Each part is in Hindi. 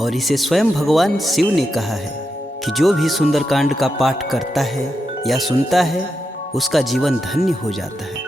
और इसे स्वयं भगवान शिव ने कहा है कि जो भी सुंदरकांड का पाठ करता है या सुनता है उसका जीवन धन्य हो जाता है।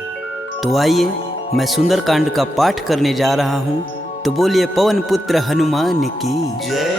तो आइए मैं सुंदरकांड का पाठ करने जा रहा हूँ, तो बोलिए पवन पुत्र हनुमान की जय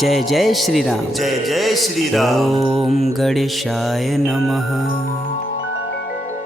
जय। जय श्री राम। जय जय श्री राम। ओम गणेशाय नमः।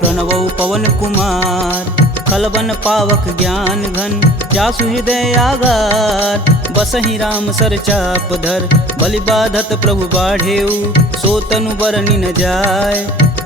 प्रणवौ पवन कुमार खलबन पावक ज्ञान घन, जासु हृदय आगार बसहि राम सर चाप धर। बलि बाधत प्रभु बाढ़ेऊ, सो तनु बरनि न जाय।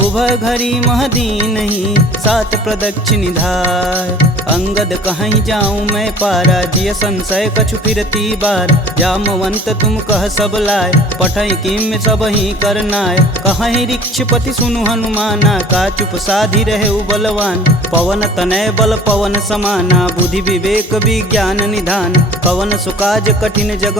उभय घरी महदीन ही, सात प्रदक्षिण निधाय। अंगद कहीं जाऊं मैं पारा, जिय संशय कछु फिरती बार। जामवंत तुम कह सब लाय, पठई किम सब ही करनाय। कहीं ऋक्षपति सुनु हनुमाना, का चुप साधि रहे बलवान। पवन तनय बल पवन समाना, बुद्धि विवेक विज्ञान निधान। पवन सुकाज कठिन जग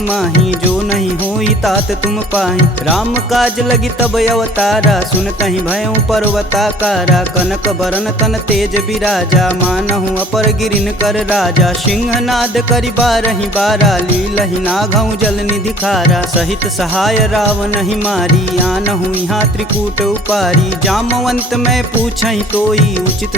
माही, जो नहीं होई तात तुम पाही। राम काज लगी तब अवतारा, सुनतहि भयउ पर्वताकारा। कनक बरन तन तेज बिराजा, मानहु अपर गिरिन कर राजा। सिंहनाद करि बारहि बारा, लीलहि नाघउ जल निधि खारा। सहित सहाय रावण ही मारी, आनहु यहाँ त्रिकूट उपारी। जामवंत मैं पूछहि तोई, उचित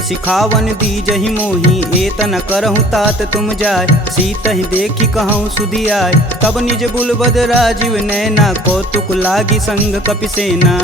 सिखावन दीजहि मोही। एतन करहु तात तुम जाय, सीतहि देखि कहूँ सुधि आय। तब निज बुलबद राजीव नैना, कौतुक लागी संग कपिसेना।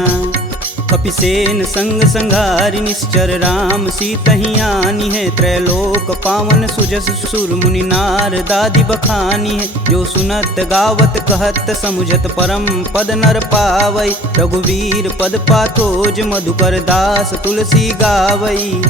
कपिसेन संग संघारि निश्चर, राम सीतहि आनी है। त्रैलोक पावन सुजस सुर मुनि नार, दादि बखानी है। जो सुनत गावत कहत समुझत, परम पद नर पावई। रघुवीर पद पाथोज, मधुकर दास तुलसी गावई।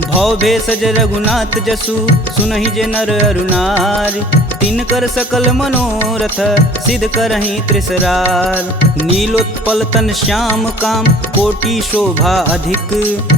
भव भेषज रघुनाथ जसु, सुनहि जे नर अरु नारी। तिनकर सकल मनोरथ, सिद्ध करहि त्रिसरार। नीलोत्पल तन श्याम काम, कोटि शोभा अधिक।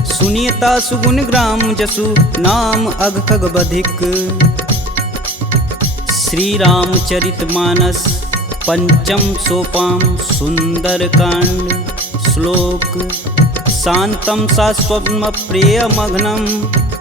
सुनियता सुगुण ग्राम जसु, नाम अघ खग बधिक। श्री रामचरित मानस पंचम सोपान सुंदरकांड। श्लोक शांतं शाश्वतं प्रियमघ्नं,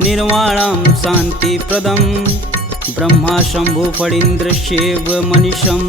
निर्वाणं शांतिप्रदं। ब्रह्मा शंभु फणीन्द्रस्यैव मनीषं,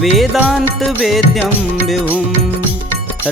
वेदांत वेद्यं विभुं।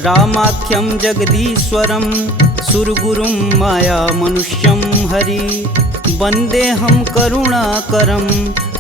रामाख्यं जगदीश्वरं, सुरगुरुं माया मनुष्यं हरि। वन्देऽहं करुणाकरं,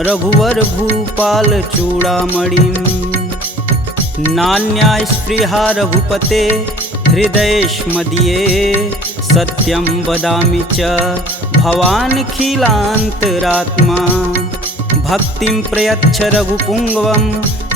रघुवर भूपाल चूड़ामणिं। नान्या स्पृहा रघुपते, हृदयेष्मदीये। सत्यं वदामि च भवानखिलान्तरात्मा। भक्तिं प्रयच्छ रघुपुङ्गवं,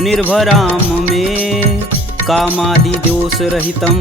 निर्भरां मे। कामादिदोषरहितं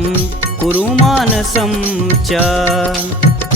कुरु मानसं च।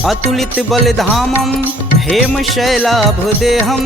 अतुलित बलधामं, हेमशैलाभदेहं।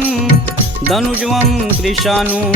दनुजवं कृशानुं,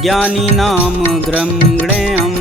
ज्ञानीनां ग्रंगणेयम्।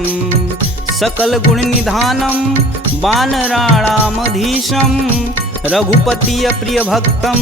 सकल गुण निधानं, वानराणामधीशं। रघुपति प्रिय भक्तं,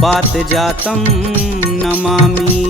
बात जातं नमामि।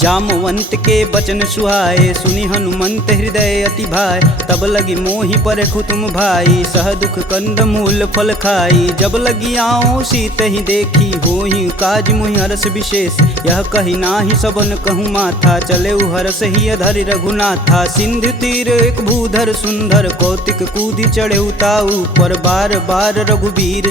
जामवंत के बचन सुहाए, सुनि हनुमंत हृदय अति भाई। तब लगी मोहि परखु तुम भाई, सह दुख कंद मूल फल खाई। जब लगी आओ सीत ही देखी, होहि काज मुहि हरस विशेष। यह कही नाही सबन कहूँ माथा, चले हरस ही अधरि रघुनाथा। सिंधु तीर एक भूधर सुंदर, कौतिक कूदि चढ़े ताऊ पर। बार बार रघुबीर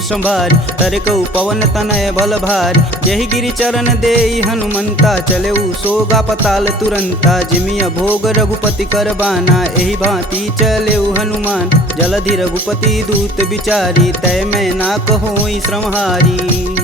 संभारी, तरकऊ पवन तनय बल भारी। यही गिरि चरण देई हनुमंता, चले सोगा पताल तुरंता। जिमिया भोग रघुपति कर बाना, एहि भांति चले हनुमान। जलधि रघुपति दूत बिचारी, तय मैं ना कहोई श्रमहारी।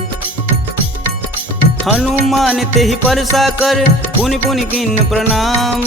हनुमान तेहि परसा कर, पुनि पुनि किन्न प्रणाम।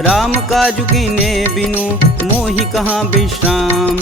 राम काजु कीन्हे बिनु, मोहि कहाँ विश्राम।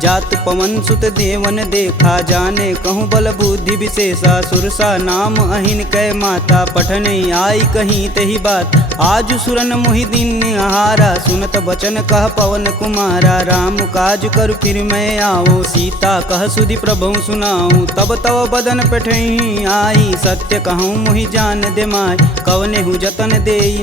जात पवन सुत देवन देखा, जाने कहूँ बल बुद्धि विशेषा। सुरसा नाम अहिन कै माता, पठने आई कहीं तही बात। आज सुरन मोहि दिन आहारा, सुनत बचन कह पवन कुमारा। राम काज कर फिर मैं आओ, सीता कह सुधि प्रभु सुनाऊं। तब तव बदन पेठही आई, सत्य कहूँ मोहि जान दे माय। कवने हु जतन देई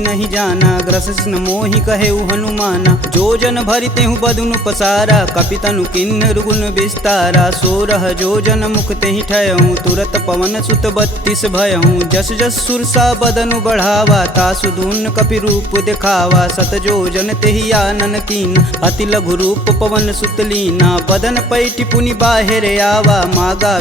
नहीं जाना, ग्रसिस न मोहि कहे हनुमाना। जो जन भरिते हूँ बदनु पसारा, कपितनु किन किन्नर गुण विस्तारा 16 जोजन मुख तेहि ठयहूँ तुरत पवन सुत 32 भयहूँ जस जस सुरसा बदन बढ़ावा तासु दून कपि रूप दिखावा 7 जोजन तेहि आनन कीन अति लघु रूप पवन सुत लीना बदन पैटि पुनि बाहिर आवा मागा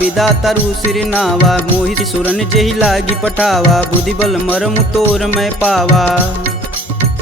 विदा तरु सिर नावा मोहि सुरन जेहि लागी पठावा बुद्धि बल मरमु तोर मैं पावा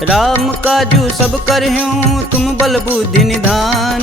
राम काजू सब करहूँ तुम बल बुद्धि निधान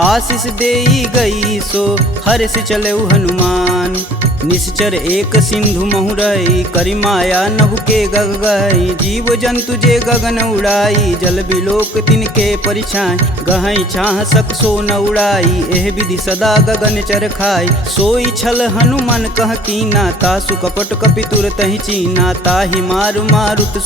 आशीष देई गई सो हर से चले हनुमान निश्चर एक सिंधु महुरई करी माया नभु के गग गई जीव जंतु जे गगन उड़ाई जल बिलोक तिनके परिछाई गहई छाह सक सो न उड़ाई एह विधि सदा गगन चर खाई सोई छल हनुमान कह कीना तासु कपट कपि तुरत ही चीना ताहि मारु मारुत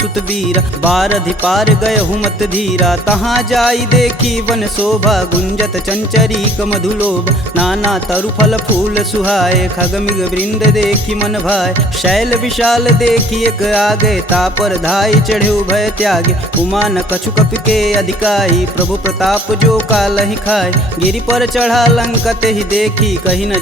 सुत वीर बारधि पार गय हुमत धीरा तहाँ जाई देखी वन शोभा गुंजत चंचरी मधुलोभ नाना तरु फल फूल सुहाए खग मृग वृंद देखी मन भाय शैल विशाल देखी एक आगे तापर धाई चढ़े भय त्यागे उमा न कछु कपि के अधिकाई प्रभु प्रताप जो काल ही खाए गिरि पर चढ़ा लंकत ही देखी कहीं न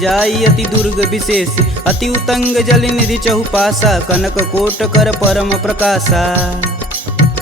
जाई अति दुर्ग विशेष अति उतंग जल निधि चहुपासा कनक कोट कर परम प्रकाशा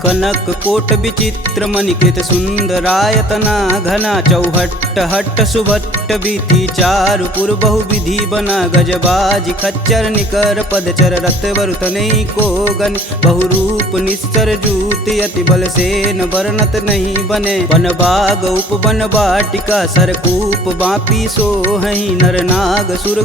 कनक कोट विचित्र मणिकृत सुंदरायतना घना चौहट्ट हट्ट सुभट्ट बीती चारुपुर बहुविधि बना गजबाज खच्चर निकर पदचर रथ वरुतने को गन बहुरूप निश्चर जूत अति बल सेन वर्णत नहीं बने वन बाग उप वन बाटिका सरकूप बापी सोहई नर नाग सुर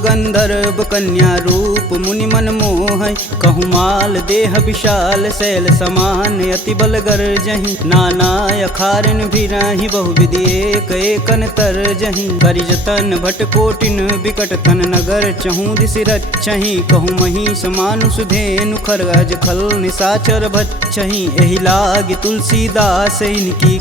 गंधर्व कन्या रूप मुनि मन मोह कहु माल देह विशाल शैल समान बल गरजहि नाना अखारन भिराहि बहुविधि एक एकन तरजहि करिजतन भट कोटिन विकट तन नगर चहु दिस रच्छहि कहु महिष मानुष धेनु खरगज खल निशाचर भच्छहि एहि लागी तुलसीदास इनकी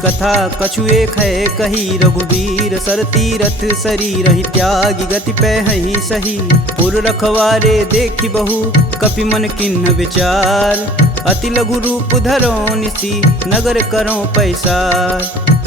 कथा कछु एक है कही रघुवीर सर तीरथ शरीर ही त्यागी गति पैहि सही पुर रखवारे देखी बहु कपि मन किन्ह विचार अति लघु रूप धरो निसी नगर करो पैसा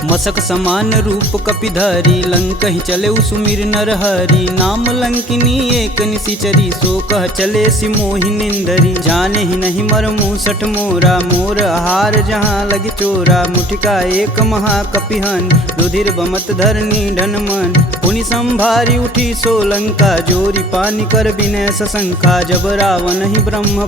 मसक समान रूप कपिधरी लंक ही चले सुमिर नर हरि नाम लंकिनी एक निशिचरी सो कह चले सिमोहि निंदरी जाने ही नहीं मर मूसठ मोरा मोर आहार जहाँ लगी चोरा मुठिका एक महाकपिहन रुधिर बमत धरनी ढन मन पुनि संभारी उठी सो लंका जोरी पानी कर बिनय सशंका जब रावण ही ब्रह्म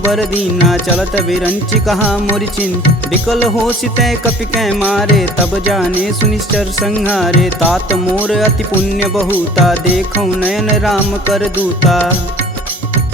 बर दीना चलत बिरंचि कहा मोरिचिन विकल हो सितै कपि कै मारे तब जाने सुनिश्चर संहारे तात मोर अति पुण्य बहुता देखौ नयन राम कर दूता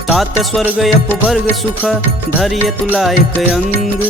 तात स्वर्ग अपवर्ग सुख धरिय तुलायक अंग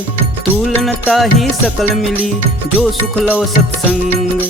तुलनता ही सकल मिली जो सुख लव सत्संग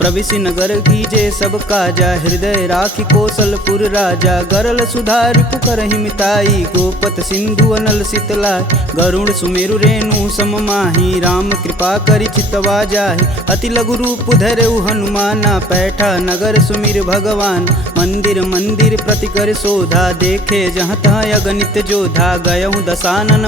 प्रविशि नगर कीजे सब काजा हृदय राखी कौशलपुर राजा गरल सुधार पुकर हिमिताई गोपत सिंधु अनल शीतला गरुड़ सुमेरु रेणु सम माही राम कृपा करि चितवा जाहि अति लघु रूप धरऊ हनुमाना पैठा नगर सुमिर भगवान मंदिर मंदिर प्रति कर शोधा देखे जहाँ तहाँ अगणित जोधा गयहु दशानन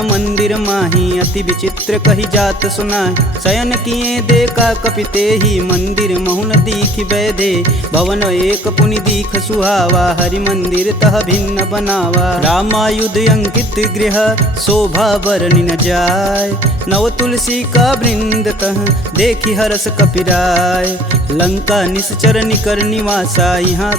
मंदिर माही अति विचित्र कही जात सुनाई शयन किए देखा कपिते ही मंदिर महु न दीख बैदे भवन एक पुनि दीख सुहावा हरि मंदिर तह भिन्न बनावा रामायुध अंकित गृह शोभा बरनि न जाय नव तुलसी का वृंद तह देखी हरस कपिराय लंका निश्चर निकर निवासा यहाँ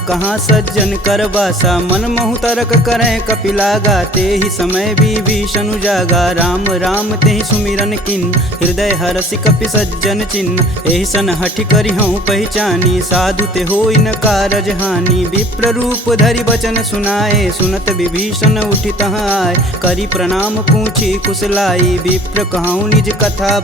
कहाँ सज्जन कर बासा मन महु तरक करें कपिलागा ते ही समय विभीषण जागा राम राम ते सुमिरन किन हृदय हरसि कपि सज्जन चिन्ह एहि सन हठि करि हूँ पहचानी साधु ते होई न कारज हानि विप्र रूप धरि बचन सुनाए सुनत विभीषण उठि तहाँ आए करि प्रणाम पूछी कुशलाई विप्र कहूँ निज कथा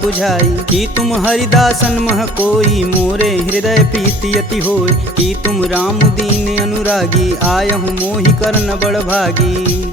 बुझाई कि तुम हरिदासन मह कोई मोरे हृदय प्रीति अति होय कि तुम राम दीन अनुरागी आयहु मोहि करन बड़ भागी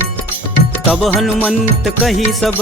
तब हनुमंत कही सब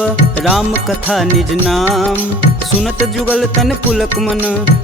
राम कथा निज नाम सुनत जुगल तन पुलक मन,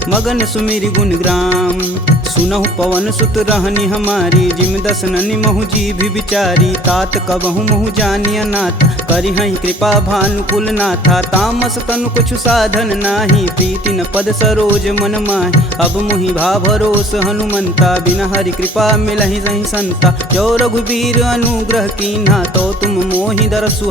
मगन सुमिरि गुण ग्राम। सुनहु पवन सुत रहनी हमारी, जिम दस ननि महु जी भी विचारी। तात कबहु महु जानिय नाथ, करि हई कृपा भानुकुल नाथा। तामस तनु कुछ साधन नाही, प्रीति न पद सरोज मन माहि। अब मुहि भा भरोस हनुमंता, बिना हरि कृपा मिलहि सही संता। जो रघुबीर अनुग्रह कीन्हा, तो तुम मोहि दरसु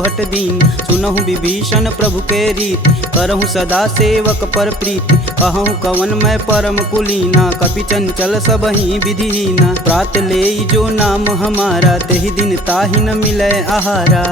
हट दीन। सुनहु विभीषण प्रभु के रीत, करहु सदा सेवक पर प्रीति। कहूँ कवन मैं परम कुलीना, कपि चंचल सबहि विधिहीना। प्रात लेई जो नाम हमारा, तेहि दिन ताहि न मिलै आहारा।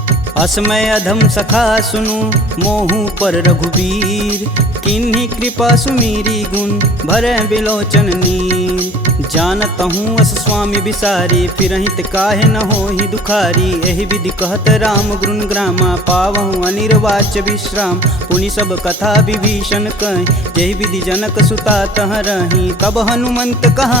असमय अधम सखा सुनु, मोहु पर रघुबीर। किन्हीं कृपा सुमीरी गुण, भरै बिलोचन नीर। जानत हूँ अस स्वामी बिसारी, फिरहित काहे न होहि दुखारी। एहि विधि कहत राम गुण ग्रामा, पावहु अनिर्वाच्य विश्राम। पुनि सब कथा विभीषण कहि, जेहि विधि जनक सुता तह रही। तब हनुमंत कहा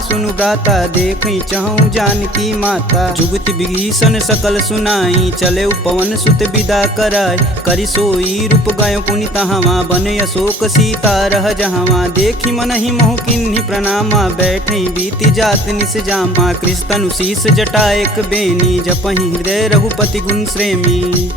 सुनु गाता, देखई चहु जानकी माता। जुगति विभीषण सकल सुनाई, चले पवन सुत विदा कराय। करि सोई रूप गय पुनि तहावा, बन अशोक सीता रह जहावा। देखी मनहि मोहु किन्हीं प्रणामा, बैठई बीति जात निस जामा। कृष्ण शीस जटा एक बेनी, जपहि हृदय रघुपति गुण श्रेमी।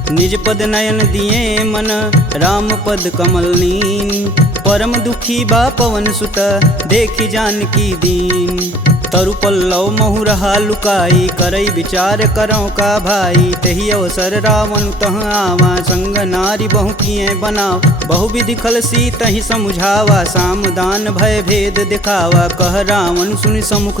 निज पद नयन दिए मन, राम पद कमल नीन। परम दुखी बा पवन सुत, देखी जानकी दीन। तरु पल्लव महु रहा लुकाई, करई विचार करौ का भाई। तेहि अवसर रावण तह आवा, संग नारी बहु किए बनाव। बहु विधि खल सीतहि समुझावा, साम दान भय भेद दिखावा। कह रावण सुनि समुख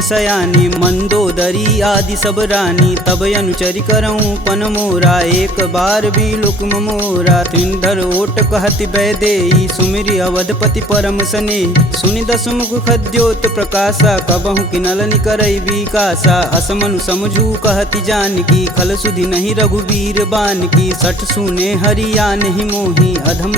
सयानी, मंदोदरी आदि सब रानी। तब अनुचरि करऊँ पन मोरा, एक बार भी लुक मोरा। त्रिंधर ओट कहति बैदेई, सुमिरि अवधपति परम स्नेही। सुनि दस मुख खद्योत प्रकाशा, कबहु किनल करई विकासा। असमनु समझू कहति जानकी, खल सुधि नहीं रघुवीर बान की। सठ सुने हरिया नहीं मोही, अधम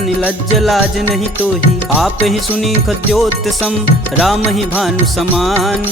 निलज्ज लाज नहीं तोही। आप ही सुनी खद्योत सम, राम ही भानु समान।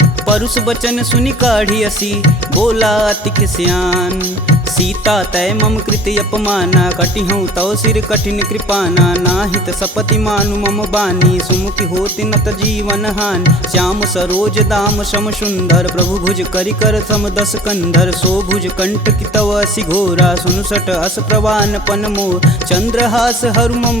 परुष बचन सुनि काढ़ी असी, बोला अति खिसियान। सीता तय मम कृति अपमाना, कटिहूँ तव सिर कठिन कृपाना। नाहित सपति मानु मम बानी, सुमुखी होति नत जीवन हानि। श्याम सरोज दाम सम सुंदर, प्रभु भुज करि कर सम दस कंधर। सो भुज कंठ की तव असि घोरा, सुनुसट अस प्रवान पन मोर। चंद्रहास हरु मम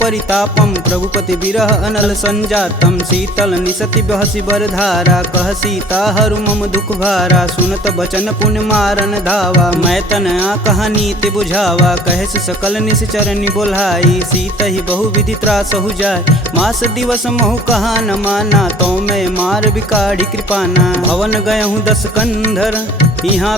परितापम, प्रभुपति बिरह अनल संजातम। शीतल निसति बहसि बरधारा, कह सीता हरु मम दुख भारा। सुनत बचन पुन मारन धावा, मैं तन कहानी ते बुझावा। कहस सकल निश्चरनि बोलाई, सीत ही बहु विधि त्रास हो जाय। मास दिवस महु कहा न माना, तो मैं मार बिकाढ़ी कृपाना। भवन गयहूँ दस कंधर, यहाँ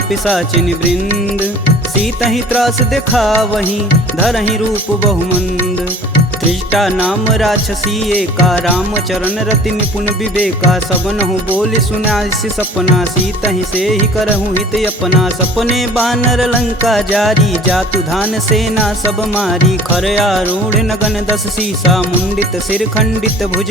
पिशाचिन वृंद। सीत ही त्रास देखा वहीं, धरहि रूप बहुमंद। त्रिजटा नाम राक्षसी एका, राम चरण रति निपुण विवेका। सबनहु बोल सुनासि सपना, सीत ही से ही करहु हित अपना। सपने बानर लंका जारी, जातु धान सेना सब मारी। खर आरूढ़ नगन दस सीसा, मुंडित सिर खंडित भुज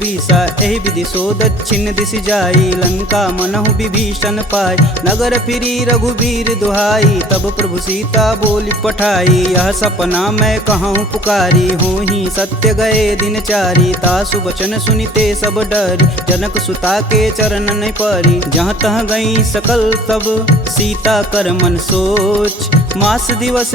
बीसा। एहि विधि सो दक्षिण दिशि जाई, लंका मनहु विभीषण पाई। नगर फिरी रघुबीर दुहाई, तब प्रभु सीता बोली पठाई। यह सपना मैं कहूँ पुकारी, हो ही सत्य गए दिन चारी। तासु बचन सुनिते सब डरी, जनक सुता के चरण नहीं परी। जहाँ तह गई सकल तब सीता कर मन सोच। मास दिवस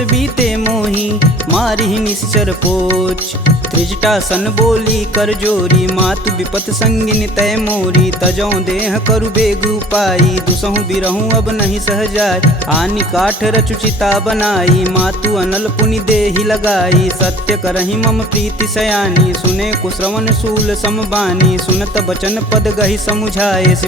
बीते मोही, मारी निश्चर पोच। त्रिजटा सन बोली कर जोरी, मातु विपत संगिन तय मोरी। तजौ देह करु बेग उपाई, दुसहु बिरहूँ अब नहीं सह जाय। आनि काठ रचुचिता बनाई, मातु अनल पुनि देहि लगाई। सत्य करहि मम प्रीति सयानी, सुने कुश्रवण शूल समबानी। सुनत बचन पद गहि समुझाए, सि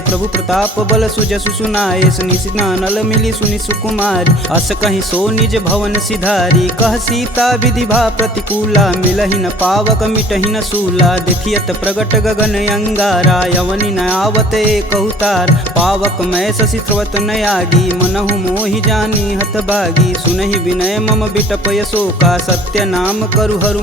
प्रभु प्रताप बल सुजसु सुनाए। निशिना नल मिली सुनि सुकुमारी, अस कहि सो निज भवन सिधारी। कह सीता विधि भा प्रतिकूला, मिलहि न पावक मिटहि न सूला। देखियत प्रगट गगन अंगारा, यवनि न आवत एकहु तार। पावक मैं शशि स्रवत न आगी, मनहु मोहि जानी हत भागी। सुनहि विनय मम बिटप यशोका, सत्य नाम करु हरु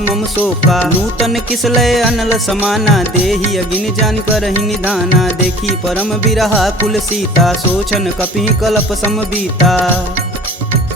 मम शोका। नूतन किसलय अनल समाना, देहि अगिन जान करहि निधाना। देखी परम बिरहा कुल सीता, सोचन कपि कलप सम बीता।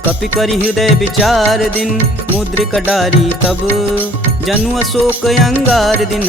कपि करि हृदय विचार दिन, मुद्रिक डारी तब। जनु अशोक अंगार दिन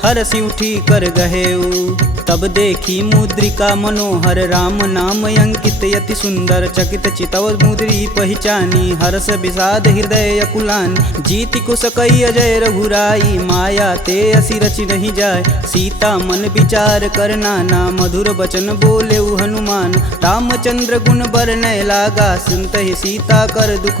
हरसि उठी कर गहेऊ। तब देखी मुद्रिका मनोहर राम नाम अंकित यति सुंदर। चकित चितव मुद्री पहचानी हर्ष विषाद हृदय अकुलान। जीति कुश कई अजय रघुराई माया ते असी रचि नहीं जाय। सीता मन विचार कर नाना मधुर बचन बोले हनुमान। रामचंद्र गुण बरनय लागा सुनतहि सीता कर दुख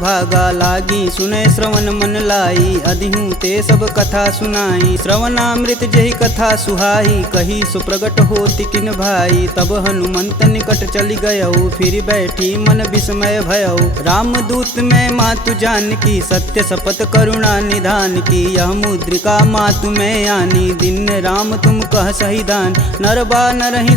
भागा। लागी सुनय श्रवण मन लाई अधिहूँ ते सब कथा सुनाई। श्रवणामृत जहि कथा सुहाई कही सुप्रगट होति किन भाई। तब हनुमंत निकट चली गयऊ फिर बैठी मन विस्मय भयऊ। रामदूत में मातु जानकी सत्य शपथ करुणा निधान की। यह मुद्रिका मातु में आनी दिन राम तुम कह सही दान। नर बा नरहि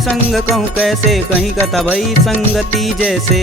संग कहूँ कैसे कहीं कथा भई संगति जैसे।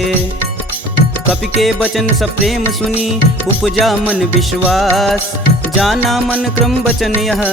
कपि के वचन सप्रेम सुनी उपजा मन विश्वास। जाना मन क्रम वचन यह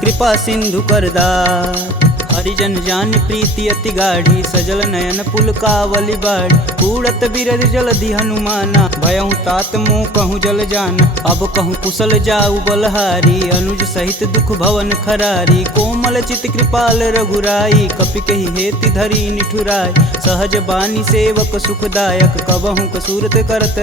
कृपा सिंधु करदार। हरिजन जान प्रीति अति गाढ़ी सजल नयन पुलकावली बाढ़। कूड़त बिरद जलधि हनुमाना भयहु तात मोह कहूँ जल जान। अब कहूँ कुशल जाऊ बलहारी अनुज सहित दुख भवन खरारी। कोमल चित कृपाल रघुराई कपि कहि हेति धरी निठुराय। सहज बानी सेवक सुखदायक कबहु कसूरत करत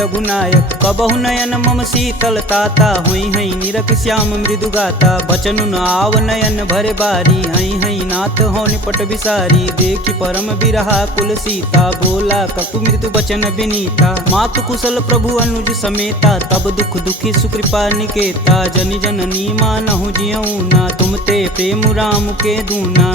रघुनायक। कबहु नयन मम शीतल ताता हुई हई निरख श्याम मृदु गाता। बचनु न आव नयन भरे बारी हई हई नाथ हो निपट विसारी। देखी परम बिरहा कुल सीता बोला कपु मृदु बचन विनीता। मातु कुशल प्रभु अनुज समेता तब दुख दुखी सुकृपा निकेता। जनि जननी मानहु जियऊ ना तुम ते प्रेम राम के दूना।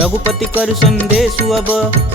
रघुपति कर संदेशु अब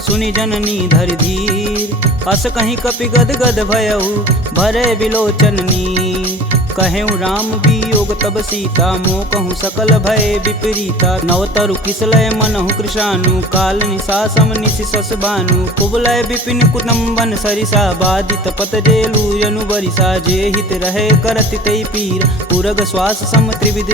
सुनि जननी धरि धीर। अस कहीं कपि गद गद भयऊ भरे विलोचननी। कहेऊ राम वियोग तब सीता मोह कहूँ सकल भय विपरीता। नवतरु किसलय मनहु कृशानु काल निशासम निशिशस भानु। कुबलय विपिन कुटुम्बन सरिसा बाधित पत जेलु जनु बरिसा। जे हित रहे करति तै पीर पुरग श्वास सम त्रिविध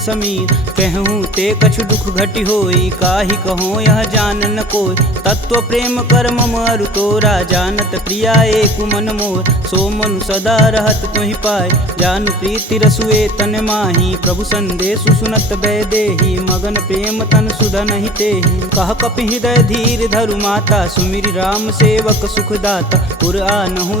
समीर। कहूँ ते कछु दुख घटि होई काहि कहो यह जान न कोय। तत्व प्रेम कर मम अरु तोरा जानत प्रिया एक मन मोर। सो मनु सदा रहत तुहि पाय जानु प्रीति रसुए तन माही। प्रभु संदेशु सुनत बैदेही मगन प्रेम तन सुधन ही तेहि। कह कपि हृदय धीर धरु माता सुमिरि राम सेवक सुखदाता। पुर आनहु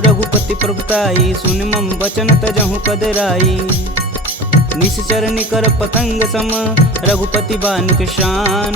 रघुपति प्रभुताई सुन मम वचन तजहु कदराई। निश्चर निकर पतंग सम रघुपति बानुक शान।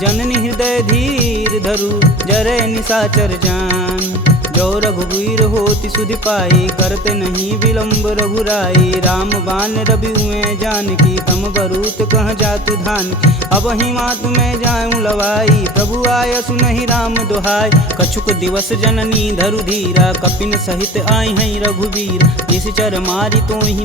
जननी हृदय धीर धरु जरे निशाचर जान। जो रघुवीर होति सुधि पाई करते नहीं विलम्ब रघुराई। राम बान रवि हुए जानकी तम बरूत कह जातु धान। अब ही मातु में जाऊँ लवाई प्रभु आय सुनहि राम दुहाई। कछुक दिवस जननी धरु धीरा कपिन सहित आई हैं रघुवीर। निश्चर मारी तो ही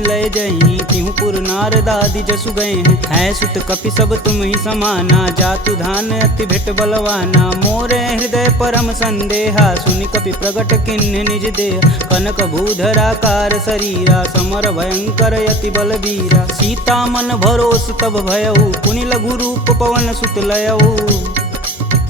लय जही तिहु पुर नारदादि जसु गए हैं। है सुत कपि सब तुम ही समाना जातु धान अति भेट बलवाना। मोरे हृदय परम संदेहा सुनि कपि प्रगट किन्ह निज देह। कनक भूधराकार शरीरा समर भयंकर यति बलबीरा। सीता मन भरोस तब भयऊ पुनि लघु रूप पवन सुत लयऊ।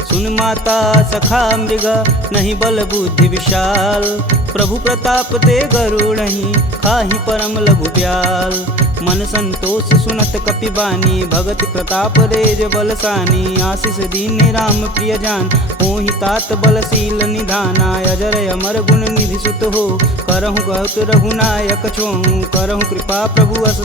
सुन माता सखा मृग नहीं बल बुद्धि विशाल। प्रभु प्रताप ते गरुड़हि खाहि परम लघु ब्याल। मन संतोष सुनत कपि बानी भगति प्रताप रेज बलसानी। आशीष दीन राम प्रिय जान होहि तात बलशील निधाना। अजर अमर गुण निधि सुत हो करहु बहुत रघुनायक छोहु। करहु कृपा प्रभु अस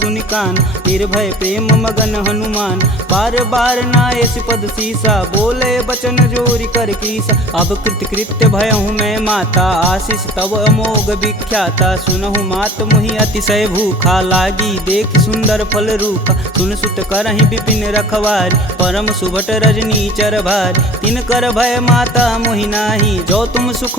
सुनि कान निर्भय प्रेम मगन हनुमान। बार बार नायस पद सीसा बोले बचन जोरी कर कीसा। अब कृत कृत्य भयहु मैं माता आशीष तब अमोघ विख्याता। सुनहु मात मुहि अतिशय भूखा लागी देख सुंदर फल रूखा। सुन सुत करहि विपिन रखवारी परम सुभट रजनी चर भारी। तिन कर भय माता मोहि नाही जो तुम सुख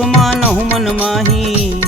मानहु मन माही।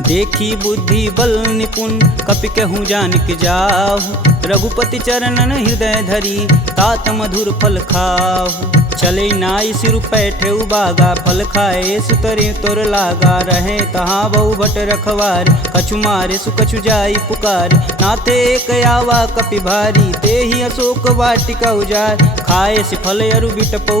देखी बुद्धि बल निपुण कपि कहूँ जानिक जाहु। रघुपति चरणन हृदय धरी तात मधुर फल खाहु। चले नाई सिर पैठे उबागा फल खाए सुतरे तोर लागा। रहे तहाँ बहु भट रखवार कछु मारे सु कछु जाई पुकार। नाथे एक आवा कपि भारी ते ही अशोक वाटिका उजार। खाए से फल अरु बिटपौ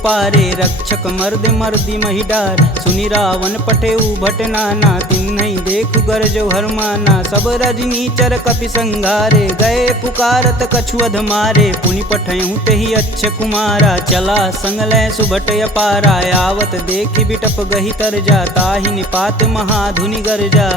पारे रक्षक मर्द मर्दी मही डार। सुनि रावण पठे भट नाना तिन्हि देख गरजौ हरमाना। सब रजनी चर कपि संघारे, गए पुकारत कछु अध मारे। पुनि पठयहु तेहि अच्छ कुमारा, चला संग लय सुभट अपारा। आवत देखि बिटप गही तरजा, ताहि निपात महाधुनि गरजा।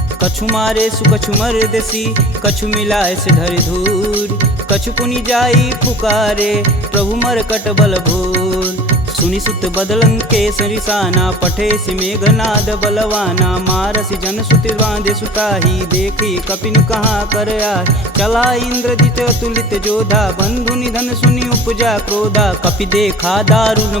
कछु मारे सु कछु मर्दसी, कछु मिलाए से धरि धूर। कछु पुनि जाई पुकारे, प्रभु मरकट बल भूर। सुनि सुत बदलंकेश रिसाना, पठे सि मेघनाद बलवाना। मारसि जन सुति बांधे सुताही, देखी कपिन कहाँ कर आए। चला इंद्रजित अतुलित जोधा, बंधु निधन सुनि उपजा क्रोधा। कपि देखा दारुण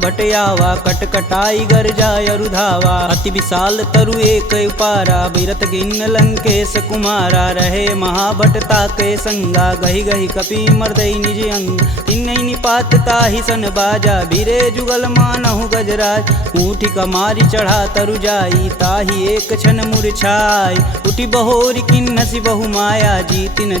भटयावा, कटकटाई गर्जा अरुधावा। अति विशाल तरु एक उपारा, बिरत गिन्न लंकेश कुमारा। रहे महाभटता के संगा, गही गही कपि मर्दई निज अंग। तिन्हि निपात ताहि सन बाजा, बीरे जुगल मानहु गजराज। ऊँठी कमारी चढ़ा तरु जाई, ताहि एक क्षण मूर्छाई। उठी बहोरी किन्नसी बहु माया, जीति न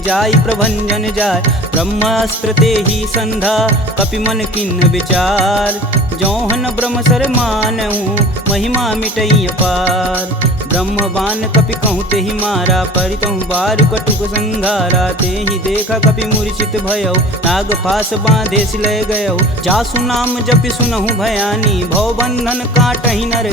जाई प्रभंजन जाय। ब्रह्मास्त्र तेहि संधा, कपि मन किन्न विचार। जौहन ब्रह्म सर मानहु, महिमा मिटई अपार। ब्रह्म बान कपि कहूँ तेहि मारा, परितहु बारु कटुक संघारा। तेहि देखा कपि मूर्छित भयउ, नाग फास बांधे सिलय गयउ। जासु नाम जपि सुनहु भयानी, भव बंधन काटहि नर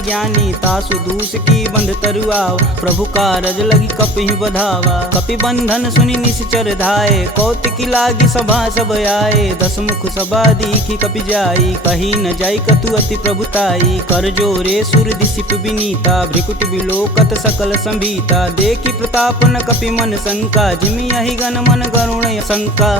ज्ञानी। तासु दूस की बंध तरुआव, प्रभु कारज लगी कपिहि बधावा। कपि बंधन सुनि निश्चर धाये, कौतिकी लागी सभा सब आए। दस मुख सभा दीखी कपि जाई, कही न जाई कतु अति प्रभुताई। कर जोरे सुर दिसिप विनीता, भ्रिकुट बिलोकत सकल संभीता। देखी प्रताप न कपि मन शंका, जिमि यही गण मन गरुण शंका।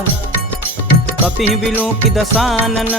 कपि बिलोकि दसानन,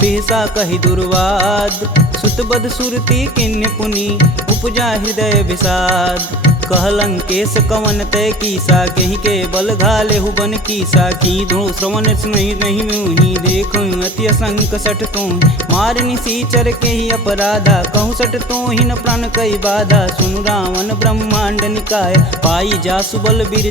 बिहसा कहि दुर्वाद। सुत बद सुरति किन्हि पुनि, उपजा हृदय विषाद। कहलंकेश कवन तय कीसा, कहीं के बल घाले हुबन कीसा। की धो श्रवण नहीं नहीं मुहि, देखूं अति असंक सठ तो। मार निसीचर के ही अपराधा, कहूँ सठ तो ही न प्राण कई बाधा। सुनु रावण ब्रह्मांड निकाय, पाई जासु बल बीर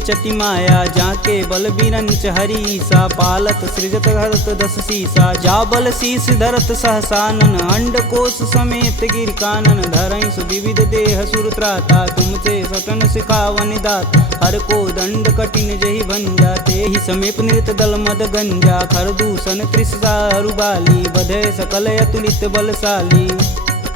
चति माया। जाके बल बीरंच हरीसा, पालत सृजत हरत दस सीसा। जा बल शीस धरत सहसानन, अंड कोश समेत गिर कानन। धरई सुविविध देह सुर त्राता, तुमसे सटन सिखावन दात। हर को दंड कठिन जहि भंजा, तेहि समीप नृत दल मद गंजा। खरदूषण त्रिषा अरुबाली, बधे सकल अतुलित बलशाली।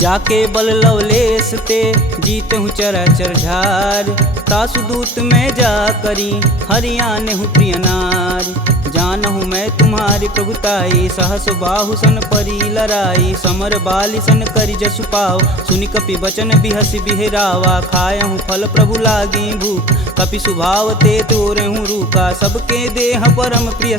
जाके बल लवलेश ते, जीत हूँ चराचर झार। तासु दूत में जा करी, हरियाने हूँ प्रिय नार। जानहु मैं तुम्हारी प्रभुताई, सहस बाहु सन परी लराई। समर बाली सन करि जसु पाव, सुनि कपि बचन बिहसि बिहरावा। खायहु फल प्रभु लागी भूख, कपि सुभाव ते तोरेहु रूखा। सबके देह परम प्रिय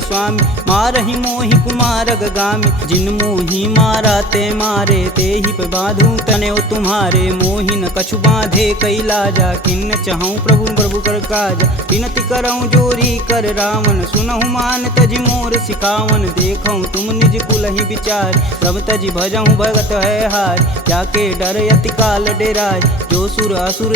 स्वामी, मारहि मोहि कुमारग गामी। जिन मोहि मारा ते मारे, तेहि पे बांधू तने तुम्हारे। मोहि न कछु बांधे कई लाजा, किन्न चहूँ प्रभु प्रभु कर काजा। विनति करऊँ जोरी कर रावण, सुनहु मान तजि मोर सिखावन। देखऊँ तुम निज कुल ही विचार, प्रभ तजि भजऊँ भगत है हार। जाके डर यति काल डेराय, जो सुर असुर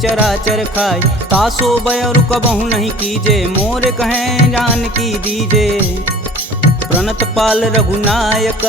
चराचर खाय। तासो भय रुकबहु नहीं कीजे, मोर कहें जान की दीजे। प्रणत पाल रघुनायक,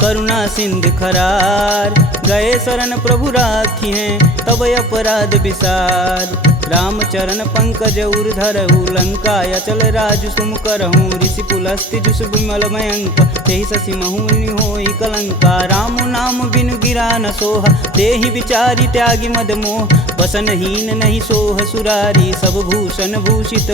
करुणा सिंध खरार। गए शरण प्रभु राखी हैं, तब अपराध विसार। राम चरण पंकज उर धरहु, लंका अचल राजु सुम करहूँ। ऋषि पुलस्ति जुस विमल मयंक, तेहि शशि महुनि होई कलंका। राम नाम बिनु गिरा न सोहा, देहि विचारी त्यागी मद मोह। बसनहीन नहीं सोह सुरारी, सब भूषण भूषित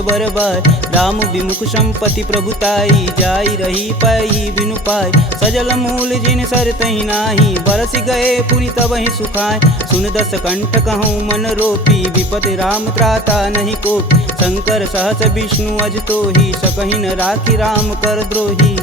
बरबार। राम विमुख संपत्ति प्रभुताई, जाई रही पाई बिनु पाई। सजल मूल जिन सर तहि नाही, बरस गए पुनि तबहि सुखाय। सुन दस कंठ कहूँ मन रोपी, विपति राम त्राता नहीं कोपी। शंकर सहस विष्णु अज तोहि, सकहि न राखी राम कर द्रोही।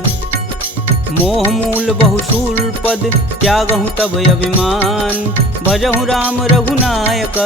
मोह मूल बहुशूल पद, त्यागहु तब अभिमान। भजहु राम रघुनायक,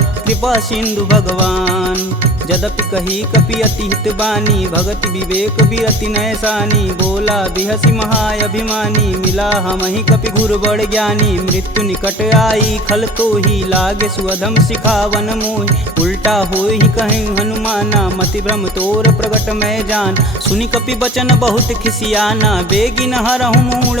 कृपा सिंधु भगवान। जदपि कही कपि अति हित बानी, भगति विवेक बिरति नैसानी। बोला बिहसी महाअभिमानी, मिला हमहि कपि घुर बड़ ज्ञानी। मृत्यु निकट आई खल तो ही, लागे सुअधम सिखावन मोहि। उल्टा होई कहीं हनुमाना, मति भ्रम तोर प्रगट मैं जान। सुनि कपि बचन बहुत खिसियाना, बेगिन हरहु मूढ़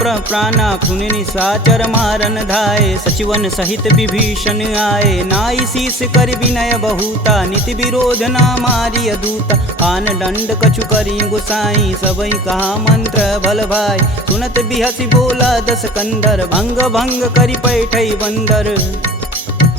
प्राणा। पुनि निशाचर मारन धाये, सचिवन सहित विभीषण आए। नाई शीस कर विनय बहुता, नीति विरोध ना मारी अदूता। आन दंड कछु करी गुसाई, सबई कहा मंत्र भल भाई। सुनत बिहसी बोला दस कंदर, भंग भंग करि पैठई बंदर।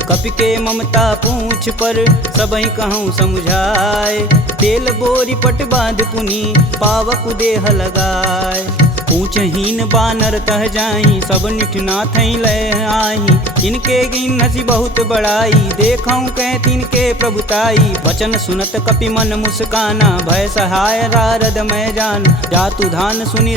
कपि के ममता पूछ पर, सबई कहूँ समुझाए। तेल बोरी पट बांध पुनि, पावक देह लगाए। पूछहीन बानर तह जाई, सब निठना थई ले आई। इनके गिन हसी बहुत बड़ाई, देखऊं कह तिनके प्रभुताई। वचन सुनत कपि मन मुस्काना, भय सहाय रारद मैं जान। जातु धान सुनि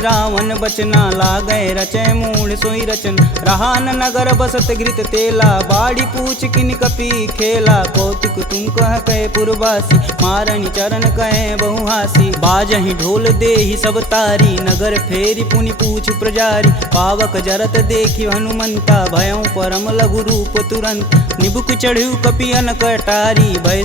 रावण बचना, लागय रचय मूढ़ सोई रचन। रहा न नगर बसत घृत तेला, बाड़ी पूछ किन कपि खेला। कौतुक तुम कह कहे पुरवासी, मारनी चरण कहे बहुहासी। बाजहि ढोल देहि सब तारी, नगर फेरी पुनि पूछ प्रजारी। पावक जरत देखि हनुमंता, भयं परम लघु रूप तुरंत। निबुक चढ़ु कपि अनक अटारी, भय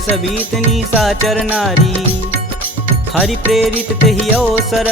सबीत निशाचर नारी। हरि प्रेरित तेहि अवसर,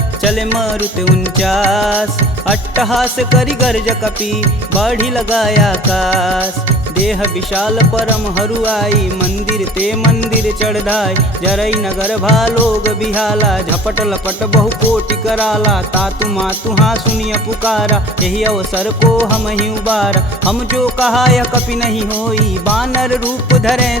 चले मरुत 49। अट्टहास करि गर्ज कपि, बाढ़ी लगाया आकाश। देह विशाल परम हरुआई, मंदिर ते मंदिर चढ़ाई। जरई नगर भालोग बिहाला, झपट लपट बहु कोटि कराला। तातु मातु हाँ सुनिय पुकारा, यही अवसर को हम ही उबारा। हम जो कहा यह कपि नहीं होई, बानर रूप धरे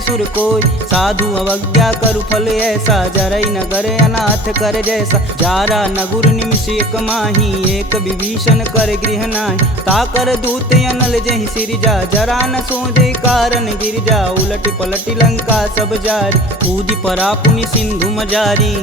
सुर कोई। साधु अवज्ञा करु फल ऐसा, जरई नगर अनाथ कर जैसा। जारा नगुर निमिष एक माही, एक विभीषण कर गृह नाही। ताकर दूत अनल जहि सिरजा, जरा न दे कारण गिरजा। उलटी पलटी लंका सब जारी, कूदि परा पुनि सिंधु मजारी।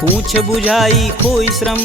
पूछ बुझाई खोई श्रम,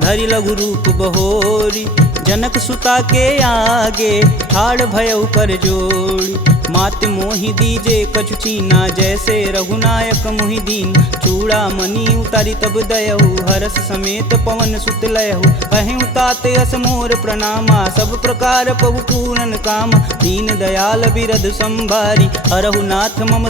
धरि लघु रूप बहोरी। जनक सुता के आगे, ठाड़ भयउ कर जोड़ी। मात मोहि दीजे कछु चीना, जैसे रघुनायक मोहि दीन। चूड़ा मणि उतारी तब दयहु, हरस समेत पवन सुत लयहु। कहें तात यस मोर प्रणामा, सब प्रकार प्रभु पूरन काम। दीन दयाल बिरध संभारी, हरहु नाथ मम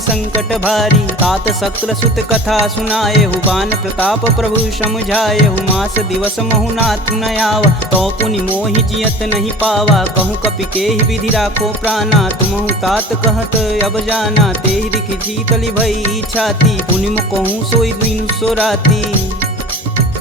संकट भारी। तात शक्र सुत कथा सुनाएहु, बान प्रताप प्रभु समुझाएहु। मास दिवस महु नाथ न आवा, तो पुनि मोहि जियत नहीं पावा। कहूँ कपि के ही विधि राखो प्राणा, तुमहु तात कहत अब जाना। तेहि दिख जीतली भई छाती, पुनि कहूँ सोई दिन सो राती।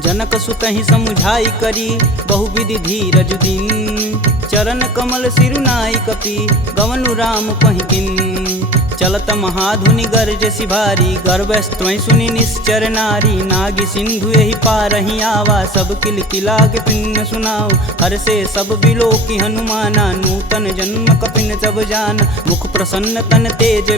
जनक सुतहि समुझाई करी, बहुविधि धीरज दिन। चरण कमल सिरुनाई कपि, गवनु राम पहिकिन। चलत महाधुनि गर्ज सिभारी, गर्भस्त्वं सुनि निश्चर नारी। नागी सिंधु यही पारहि आवा, सब किल किला के पिन्न सुनाओ। हर से सब बिलोकी हनुमाना, नूतन जन्म कपिन सब जान। मुख प्रसन्न तन तेज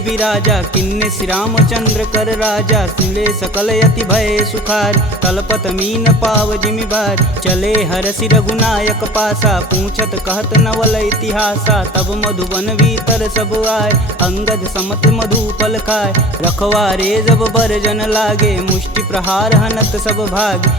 विराजा, किन्ने श्री रामचंद्र कर राजा। सुले सकल यति भय सुखार, कलपत मीन पाव जिमि बार। चले हरसि रघुनायक पासा, पूछत कहत नवल इतिहासा। तब मधुबन भीतर सब आए, अंगद समत मधु फल खाए। रखवारे जब बरजन लागे, मुष्टि प्रहार हनत सब भाग।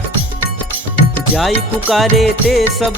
जाई पुकारे ते सब,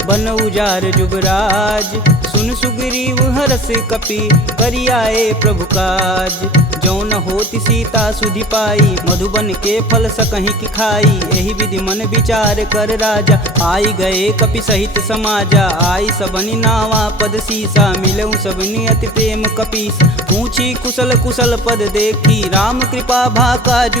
बन उजार जुगराज। सुन सुग्रीव हरस कपि, करियाए प्रभु काज। जौन होति सीता सुधि पाई, मधुबन के फल सकहीं की खाई। यही विधि मन विचार कर राजा, आई गए कपि सहित समाजा। आई सबनि नावा पद सीसा, मिलऊं सबनि अति प्रेम कपीस। पूछी कुशल कुशल पद देखी, राम कृपा भाकाजु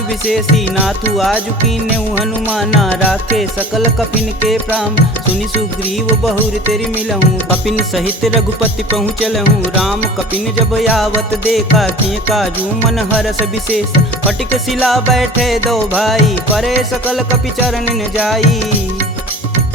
विशेषी। नाथु आजु कीन्हु हनुमाना, राखे सकल कपिन के प्राम। सुनि सुग्रीव बहुर तेरि मिलहूँ, कपिन सहित रघुपति पहुँचलहूँ। राम कपिन जब यावत देखा, किए काजू मन हरस विशेष। फटिक शिला बैठे दो भाई, परे सकल कपि चरण न जाई।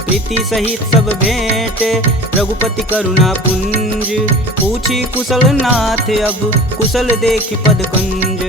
प्रीति सहित सब भेंटे, रघुपति करुणा पुंज। पूछी कुशल नाथ अब, कुशल देखि पद कुंज।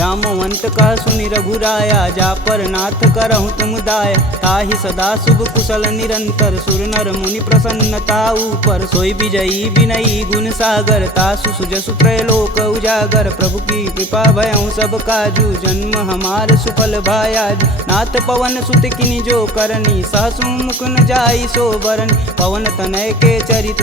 जामवंत कह सुनि रघुराया, जा पर नाथ करहु तुम दाया। ताहि सदा शुभ कुशल निरंतर, सुर नर मुनि प्रसन्नता ऊपर। सोई विजयी विनयी गुण सागर, तासु सुजसु त्रैलोक उजागर। प्रभु की कृपा भयउ सब काजू, जन्म हमार सुफल भायाजू। नाथ पवन सुत किनि जो करनी, सहसु मुख न जाई सो बरन। पवन तनय के चरित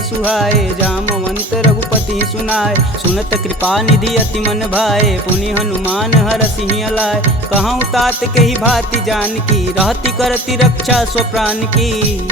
सुहाए, जामवंत रघुपति सुनाए। सुनत कृपा निधि अति मन भाए, पुनि हनुमान हरषि लाए। कहूँ तात के ही भांति जानकी, रहती करती रक्षा स्वप्राण की।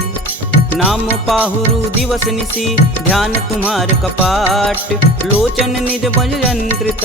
नाम पाहुरु दिवस निसी, ध्यान तुम्हार कपाट। लोचन निज बज यंत्रित,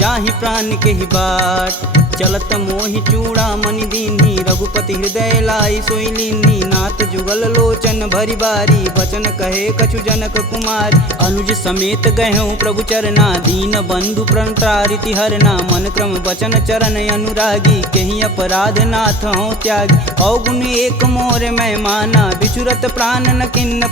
जाहि प्राण के ही बाट। चलत मोहि चूड़ामणि दीन्ही, रघुपति हृदय लाई सोई लीन्ही। नाथ जुगल लोचन भरी बारी, बचन कहे कछु जनक कुमार। अनुज समेत गहूँ प्रभु चरना, दीन बंधु प्रणतारिति हरना। मन क्रम बचन चरण अनुरागी, कहीं अपराध नाथ हो त्यागी। अवगुण एक मोर मैं माना, बिचुरत प्राण न किन्न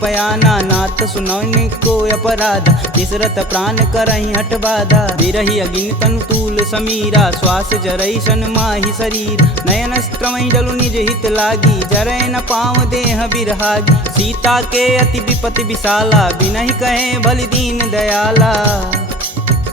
पयाना। नाथ सुनौनि को अपराध, तिसरत प्राण करहि हठ बाधा। बिरहि अगिन तनु तूल समीरा, श्वास जरई सन माहि शरीर। नयन स्त्रमहि जलु निज हित लागी, जरै न पाँव देह बिरहागी। सीता के अति विपति विशाला, बिनहि कहे भलि दीन दयाला।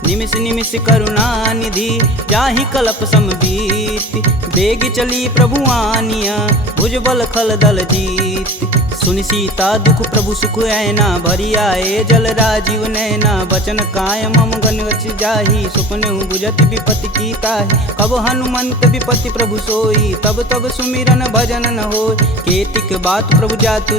निमिष निमिष करुणा निधि, जाहि कल्प समबीत। बेग चली प्रभु आनिया, भुजबल खल दल जीत। सुनि सीता दुख प्रभु सुख ऐना, भरी आए जल राजीव नैना। बचन काय मम गन जाहि, सुपनेहु बुझति विपति की ताहि। कब हनुमंत विपति प्रभु सोई, तब तब सुमिरन भजन न होय। केतिक बात प्रभु जातु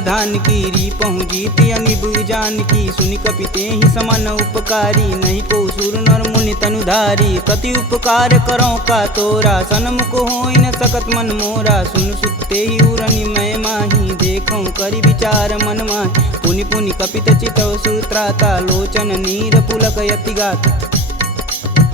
धान की, रीपहु जीति अनिबु जान की। सुनि कपि तेहि समन उपकारी, नहीं को सुर नर मुनि तनुधारी। प्रति उपकार करो का तोरा, सन्मुख होई न सकत मन मोरा। सुन सुते ही उरनि मैं माही, देखऊँ करि विचार मन माहि। पुनि पुनि कपित चितव सुत्राता, लोचन नीर पुलक यति गाता।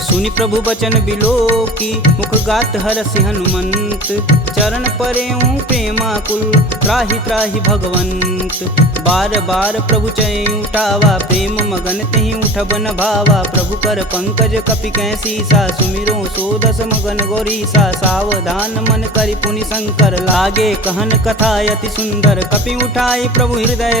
सुनि प्रभु बचन बिलोकी, मुख गात हरषि हनुमंत। चरण परेऊँ प्रेमाकुल, त्राहि त्राहि भगवंत। बार बार प्रभु चै उठावा, प्रेम मगन तेहि उठब न भावा। प्रभु कर पंकज कपि कै सीसा, सुमिरो सो दस मगन गौरीसा। सावधान मन करि पुनि शंकर, लागे कहन कथा यति सुंदर। कपि उठाई प्रभु हृदय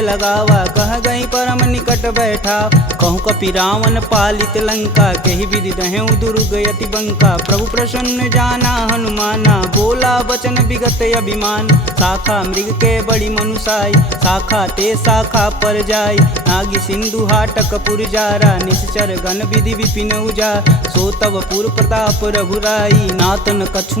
लगावा, कह गई परम निकट बैठा। कहूँ कपि रावण पालित लंका, केहि विधि दहेउ दुर्ग यति बंका। प्रभु प्रसन्न जाना हनुमाना, बोला बचन विगत अभिमान। शाखा मृग के बड़ी मनुसाई, शाखा ते शाखा पर जाई। नागी सिंधु हाटक पुर जारा, निश्चर गण विधि विपिन उजा। सो तब पुर प्रताप रघुराई, नातन कछु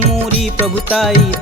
मोरी प्रभुताई।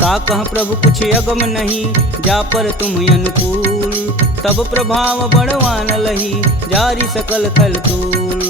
का कह प्रभु कुछ अगम नहीं, जा पर तुम अनुकूल। तब प्रभाव बड़वान लही, जारी सकल खल तूल।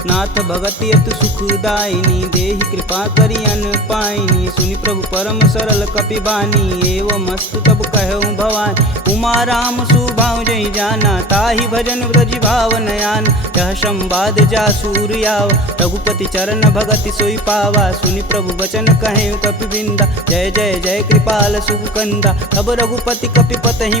नाथ भगति अतु सुखदायिनी, देहि कृपा करि अन पाइनी। सुनि प्रभु परम सरल कपि बानी, एवं अस्तु तब कहऊँ भवानी। उमा राम सुभाव जहि जाना, ताहि भजन ब्रज भाव नयान। यह संवाद जासूर याव, रघुपति चरण भगति सोई पावा। सुनि प्रभु बचन कहें कपि बिंदा, जय जय जय कृपाल सुख कंदा। तब रघुपति कपि पतहि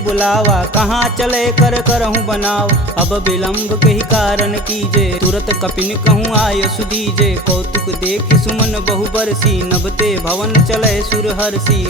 बुलावा, कहाँ चले कर करहूँ बनाव। अब विलंब के ही कारण कीजे, तुरत कपिन कहूँ आय सुदीजे। कौतुक देखि सुमन बहु बरसी, नभते भवन चले सुर हर्षि।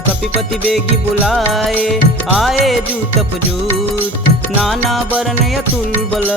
कपिपति बेगी बुलाए, आए जूतप जूत। नाना बरन अतुल बल,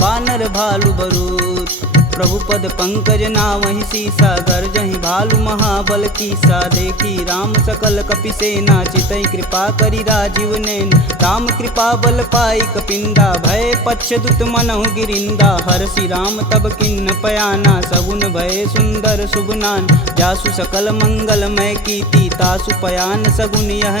बानर भालु बरूत। प्रभु पद पंकज नावहि सीसा, गर्जहि भालु महाबल कीसा। देखी राम सकल कपि सेना, चितई कृपा करि राजीव नैन। राम कृपा बल पाई कपिंदा, भय पश्चदुत मनहु गिरिंदा। हरषि राम तब किन्न पयाना, सगुन भय सुंदर शुभनान। जासु सकल मंगलमय कीर्ति, तासु पयान सगुन यह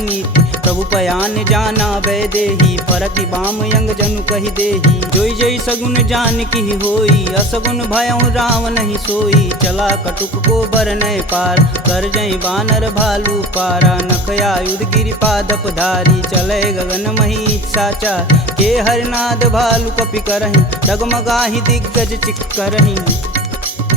नीति। प्रभु पयान जाना भय देही, फरकि बाम यंग जनु कहि देही। जोई जोई सगुन जान की होई, असगुन भयउ राम नहीं सोई। चला कटुक को बरनय पार, कर जय बानर भालू पारा। नखयायुध गिरिपादप धारी, चले गगन मही साचा। के हरनाद भालू कपि करहि, डगमगाहि दिग्गज चिक करहि।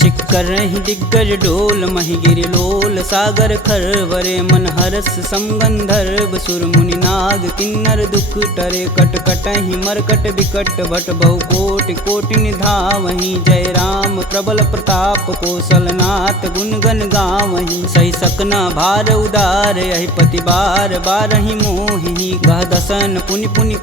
चिक कर रही दिग्गज डोल मही गिरि लोल सागर खरवरे मन हरस समगंधर्व सुर मुनि नाग किन्नर दुख टरे कट कटहि मरकट विकट भट बहु कोटि कोटि निधावहि जय राम प्रबल प्रताप कौशलनाथ गुण गण गावहि सही सकना भार उदार यही पति बार बारहि मोहि गह दसन पुनि पुनि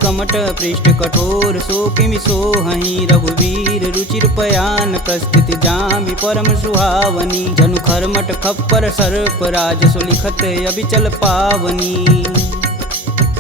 कमट पृष्ठ कठोर सो किमि सोहहि रघुवीर रुचिर पयान प्रस्थित जामि परम सुहावनी जनु खरमट खप्पर सर्प राज सुलिखत अबिचल पावनी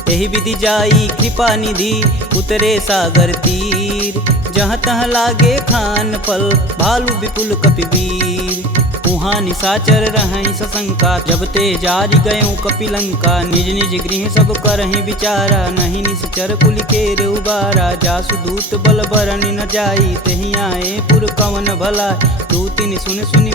एहि विधि जाई कृपा निधि उतरे सागर तीर जहाँ तहाँ लागे खान पल भालू विपुल कपिवीर उहाँ निशाचर रहै सशंका जब ते जारी गयों कपिलंका निज निज गृह सब करहि विचारा नहीं निश्चर कुल केर उबारा जासु दूत बल बरनि न जाई तेहि आए पुर कवन भला दूतिन सुन सुनि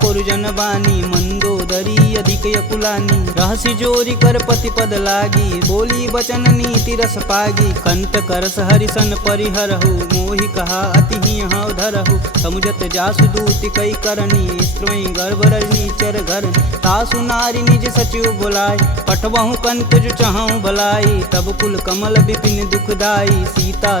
पुरजन बानी मंदोदरी अधिक यकुलानी रहसि जोरी कर पति पद लागी बोली बचन नीति रस पागी कंत करस हरिसन परिहरहु मोहि कहा अति ही हव धरहु समुझत जासु दूति कई करनी स्त्रोई गर्भ रजनी चर घर तासु नारी निज सचिव बुलाय पठवहु कंत जो चहु भलाई तब कुल कमल विपिन दुखदाई सीता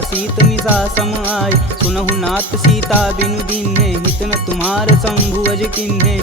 सीत निशा सम आय सुनहु नाथ सीता बिनु दीन्हे हित न तुम्हार शंभु अज किन्हे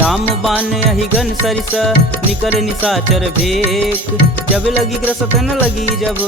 राम बान अहिगन सरिस निकर निशाचर भेक जब लगी ग्रसत न लगी जब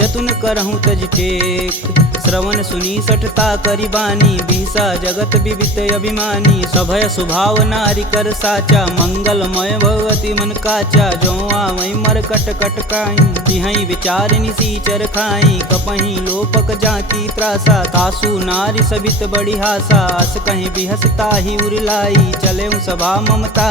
जतुन करहूँ तज टेक श्रवण सुनी सठता करी बानी बीसा जगत विवित अभिमानी सभय सुभाव नारी कर साचा मंगलमय भगवती मन काचा जो आवै मर कट कट काई तिहै विचार निसीचर खाई कपहि लोपक जाकी त्रासा तासु नारी सबित बड़ी हासा अस कहीं बिहसता ही उरलाई चले सभा ममता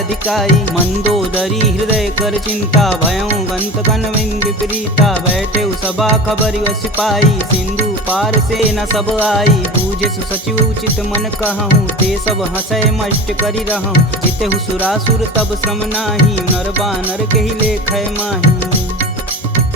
अधिकाई मंदोदरी हृदय कर चिंता भयं गंत कन विपरीता बैठे सभा खबर सिपाही सिंधु पार से न सब आई बूझे सुसचिव उचित मन कहूँ ते सब हंसय मष्ट करी रहूँ जिते सुरासुर तब श्रम नाही नर बानर कही लेख माही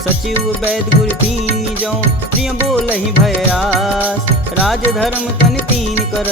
सचिव वैद गुरु तीन जो प्रिय बोलहि भयास राज धर्म तन तीन कर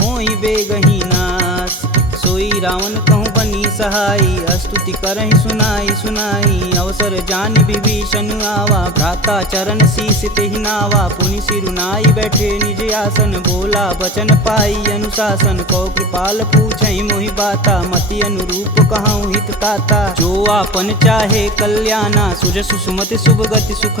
होई बेगही नास सोई रावण कहूँ बनी सहाई स्तुति करहि सुनाई सुनाई अवसर जानि विभीषण आवा भ्राता चरण शीस तेहि नावा पुनि सिरुनाई बैठे निज आसन बोला बचन पाई अनुशासन कौ कृपाल पूछहि मोहि बाता मति अनुरूप कहूँ हित ताता जो आपन चाहे कल्याणा सुजसु सुमति शुभ गति सुख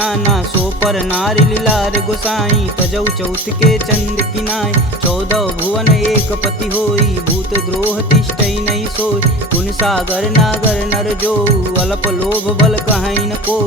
नाना सो पर नारी लीलार गोसाई तजौ चौथ के चंद किनाय 14 भुवन एक पति होई भूत द्रोह तिष्ठै नहीं सोई गुण सागर नागर नर जो अल्प लोभ बल कहीं न को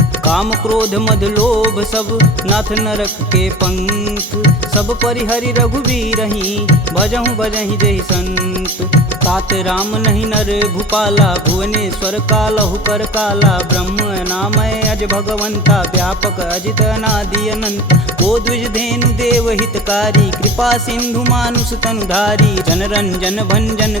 काम क्रोध मद लोभ सब नाथ नरक के पंख सब परिहरि रघुवीरहि भजहु भजहि जहि संत तात राम नहीं नर भूपाला भुवनेश्वर कालहु कर काला ब्रह्म नामय अज भगवंता व्यापक अजित अनादि अनंत को द्विज धेनु देव हितकारी कृपा सिंधु मानुष तनुधारी जन रंजन भंजन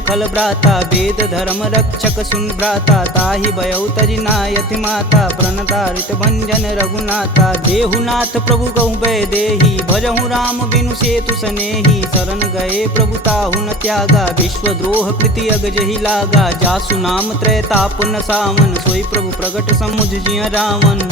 खल भ्राता वेद धर्म रक्षक सुन भ्राता ताहि भयउ तजि नायति माता प्रणतारित भंजन रघुनाथा देहुनाथ प्रभु कहु भय देहि भजहु राम बिनु सेतु सनेहि शरण गए प्रभु ताहु न त्यागा विश्वद्रोह कृति अग जहि लागा जासु नाम त्रैताप न सावन सोई प्रभु प्रगट समुझ जिय रावण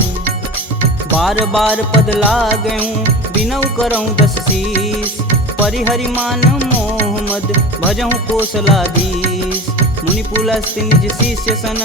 बार बार पद लागऊं बिनऊ करऊं 10 शीस परिहरि मान मोह मद भजहु कौशलाधीश मुनि पुलस्त्य निज शिष्य सन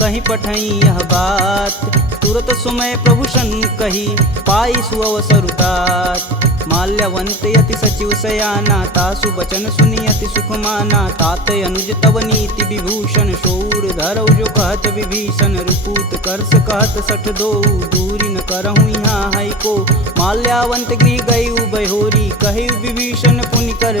कहीं पठई यह बात तुरत सुमय प्रभु सन कही पाई सुअवसरुतात माल्यवंत यति सचिव सयाना तासु बचन सुनि अति सुख माना तात अनुज तव नीति विभूषण शौर धरऊ जो कहत विभीषण रुपूत करस कहत सठ दो दूरी न करहूँ यहाँ है को माल्यावंत गृह गयु बहोरी कहे विभीषण पुनि कर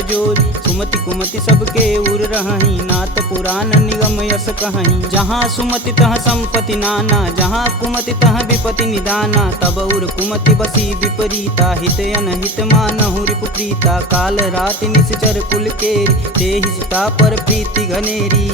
जोर सुमति कुमति सबके उर रही नाथ पुराण निगम यस कहीं जहाँ सुमति तह संपत्ति नाना जहाँ कुमति तह विपति निदाना तब उर कुमति बसी विपरीता हित अनहित मानहु रिपु प्रीता काल राति निश्चर कुल केरी तेहि सीता पर प्रीति घनेरी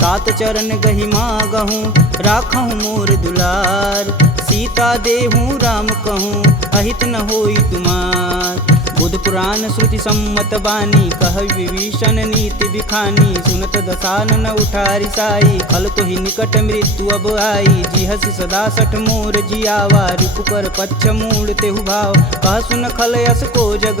तात चरण गहि मागहूँ राखहूँ मोर दुलार सीता देहूँ राम कहूँ अहित न होई तुमार बुध पुराण श्रुति सम्मत बानी, कह विभीषण नीति बिखानी। सुनत दसानन उठारी साई, खल तो ही निकट मृत्यु अब आई। जी हसी सदा सठ मोर जियावा, रिपु कर पच्छ मूड तेहु भाव। कह सुन खल यस को जग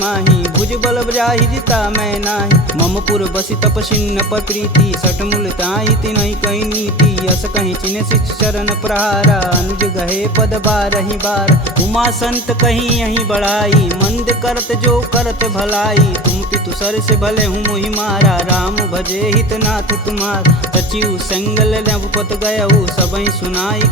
माही, भुज बल जाहि जिता मैं नाही। मम पुर बसी तपसिन्न पर प्रीति, सठ मूल ताहि तिनहि कही नीति। यस कहीं चिन्ह शिष्य चरण प्रहारा, अनुज गहे पद बारहि बार। उमा संत कहीं यहीं बढ़ाई, मंद करत जो करत भलाई। तुम पितु सर से भले हूँ मोहि मारा, राम भजे हित नाथ तुम्हार। सचिव संगल नवपत गयहु, सबहि सुनाई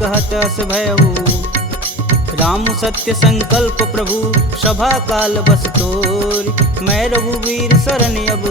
कहत अस भयहु। राम सत्य संकल्प प्रभु, सभा काल बस तोरि। मैं रघुवीर शरण अब,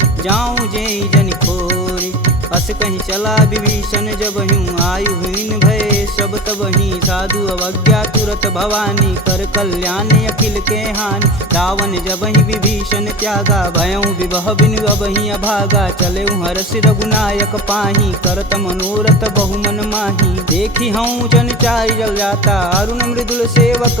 जाऊं जेहि जन खोरि। अस कहीं चला विभीषण जब हूँ, आयु हीन भय सब तबहि। साधु अवज्ञा तुरत भवानी, कर कल्याण अखिल के हानि। रावण जब ही विभीषण त्यागा, भयउ विभह बिनु अबहि अभागा। चले हर्षि रघुनायक पाही, करत मनोरथ बहुमन माही। देखी हूँ जन चारि जल जाता, अरुण मृदुल सेवक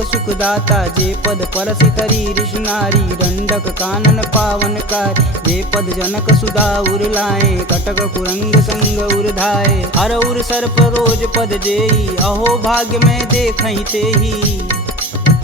सुखदाता। जे पद परसि तरी ऋषुनारी, दंडक कानन पावन कार। जे पद जनक सुधा उर लाए, कटक कुरंग संग उर्धाए। हर उर सर्प रोज पद जेई, अहो भाग्य में देखहि तेहि।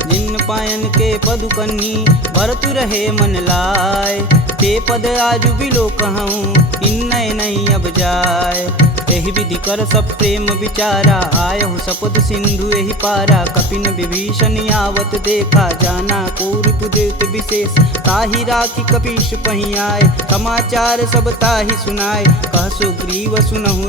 जिन पायन के पदु कन्ही, भरतु रहे मन लाय। ते पद आजु बिलो कहूँ, इन्नय नहीं अब जाय। एहि विधि कर सब प्रेम विचारा, आयहु सपद सिंधु एहि पारा। कपिन विभीषण आवत देखा, जाना को रिपुदेत विशेष। ताहि राखी कपीश पहि आए, समाचार सब ताहि सुनाए। कह सुग्रीव सुनहु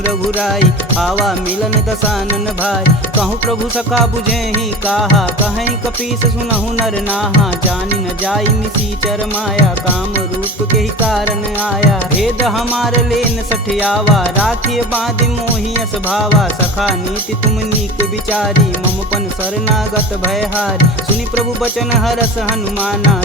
रघुराई, आवा मिलन दसानन भाई। कहूँ प्रभु सखा बुझेहि काहा, कहीं कपीस सुनहु नर नाहा। जानि न जाई निसीचर माया, काम रूप के ही कारण आया। भेद हमार लेन सठियावा, राखिय बांधि मोहि अस भावा। सखा नीति तुम नीक विचारी, मम पन शरणागत भयहारी। सुनि प्रभु बचन हरस हनुमाना,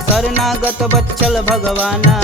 शरणागत बच्चल भगवाना।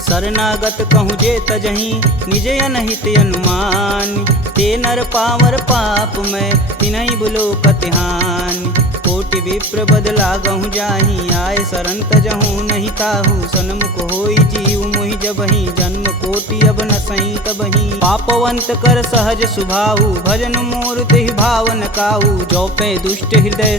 शरणागत कहूँ जे तजहि, निज अनहित अनुमान। ते नर पावर पाप में, तिनहि बुलोकत हानि। कोटि विप्र बदला गहूँ जाहि, आए शरण तजहूँ नहीं ताहू। सन्मुख होई जीव मोहि जबहि, जन्म कोटि अब न सही तबहि। पापवंत कर सहज सुभाऊ, भजन मोर तेहि भावन काऊ। जो पे दुष्ट हृदय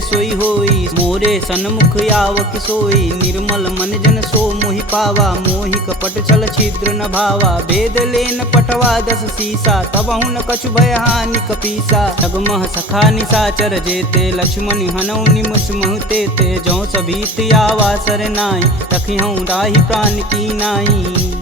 सोई होई, मोरे सन्मुख आव किसोई। निर्मल मन जन सो मोहि पावा, मोहि कपट छल छिद्र न भावा। भेद लेन पटवा दस सीसा, तबहु न कछु भय हानि कपीसा। जगमह सखा निसाचर जेते, लक्ष्मण हनौ निमस महते ते। जौ सभीत आवा सरनाई, रखिहूँ राहि प्राण की नाई।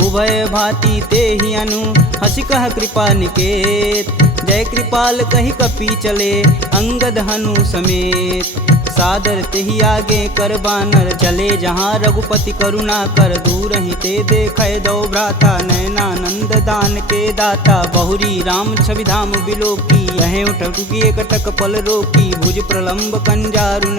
उभय भांति ते ही अनु, हसी कह कृपा निकेत। जय कृपाल कही कपी चले, अंगद हनु समेत। सादर तेहि आगे कर बानर, चले जहाँ रघुपति करुणा कर। दूर ही ते देखै दो भ्राता, नयनानंद दान के दाता। बहुरी राम छवि धाम बिलोकी, यहें उठुकी एकटक पल रोकी। भुज प्रलंब कंजारुन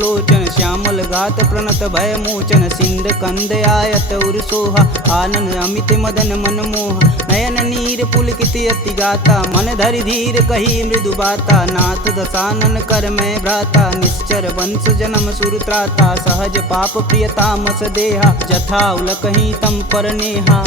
लोचन, श्यामल गात प्रणत भय मोचन। सिंध कंद आयत उर सोहा, आनन अमित मदन मन मोह। नयन नीर पुलकित अति गाता, मन धरि धीर कही मृदु बाता। नाथ दसानन कर मैं भ्राता, निश्चर वंश जन्म सुरत्राता। सहज पाप प्रियतामस देहा, जथा उलकहि तम पर नेहा।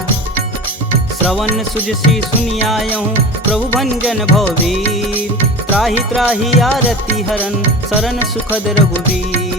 श्रवण सुजसी सुनियायहूँ, प्रभु भंजन भववीर। त्राहि त्राहि आरती हरन, शरण सुखद रघुवीर।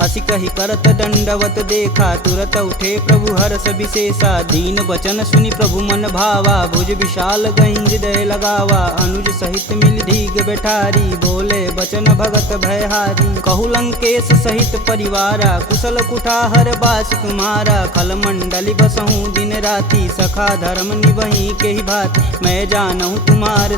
असी कही करत दंडवत देखा, तुरत उठे प्रभु हर्ष विशेषा। दीन वचन सुनि प्रभु मन भावा, भुज विशाल गहि हृदय लगावा। अनुज सहित मिल धीग बैठारी, बोले बचन भगत भयहारी। कहु लंकेश सहित परिवारा, कुशल कुठाहर बास तुम्हारा। खल मंडली बसहूँ दिन राति, सखा धर्म निबहि के ही भात। मैं जानहूँ तुम्हार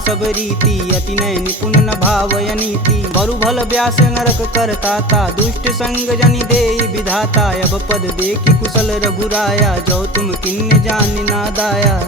सब रीति, अति नय निपुण न भावय नीति। बरु भल व्यास नरक करताता, दुष्ट संग जनि देई विधाता। अब पद देखी कुशल रघुराया, जो तुम किन्ने जान ना दाया।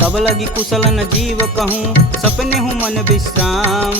तब लगी कुशल न जीव कहूँ, सपने हूँ मन विश्राम।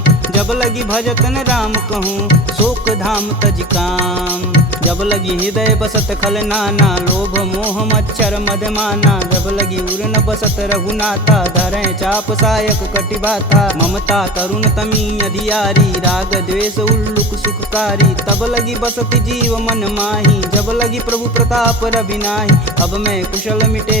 जब लगी भजतन राम कहूँ शोक धाम तज काम। जब लगी हृदय बसत खल नाना लोभ मोह मच्छर मदमाना। जब लगी उर न बसत रघुनाथा धरें चाप सायक कटिबाथा। ममता तरुण तमी अधियारी राग द्वेष उल्लुक सुखकारी। तब लगी बसत जीव मन माही जब लगी प्रभु प्रताप रविनाही। अब मैं कुशल मिटे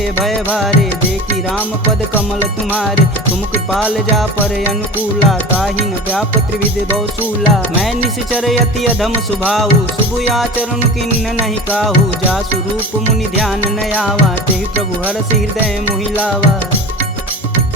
भय भारे देखी राम पद कमल तुम्हारे। तुम कृपाल जा पर अनुकूला ताहि न व्याप त्रिविध बहुसूला। मैं निश्चर यति अधम सुभाऊ शुभ आचरण किन्न नहीं काहू। जासु रूप मुनि ध्यान न आवा तेहि प्रभु हरसि हृदय मोहि लावा।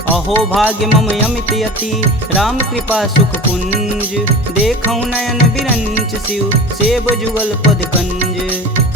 अहो भाग्य मम यमित यति राम कृपा सुख कुंज। देखऊँ नयन बिरंच शिव सेब जुगल पद कंज।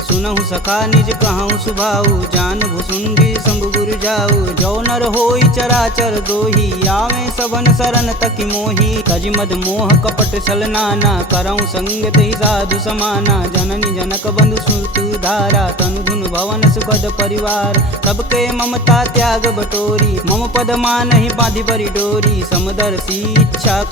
सुनहु सखा निज कहूँ सुभाऊ जान भुसुंडी शंभु गुरु जाऊ। जो नर होई चराचर दोही आवे सबन शरण तकी मोही। तज मद मोह कपट छल नाना करऊँ संग तेहि साधु समाना। जननी जनक बंधु सुतु धारा तनु धुन भवन सुखद परिवार। सबके ममता त्याग बटोरी मम पद मानहि बांधि बरी डोरी। समदर्शी इच्छा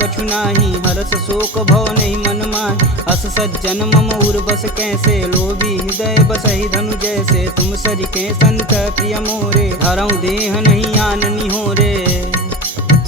कछु नाही हरस शोक भव नहीं मन माहि। अस सज्जन मम उर बस कैसे लोभी हृदय बसहि धनु जैसे। तुम सरिके संत प्रिय मोरे धरऊँ देह नहीं आननी हो रे।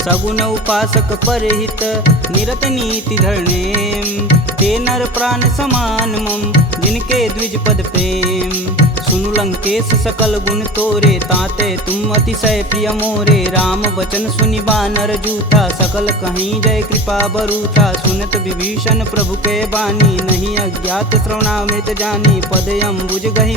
सगुन उपासक परहित निरत नीति धरणेम। ते नर प्राण समान मम जिनके द्विज पद प्रेम। सुनु लंकेश सकल गुण तोरे ताते तुम अतिशय प्रिय मोरे। राम बचन सुनि बानर जूथा सकल कहीं जय कृपा बरूथा। सुनत विभीषण प्रभु के बानी नहीं अज्ञात श्रवणामृत जानी। पद अम्बुज गहि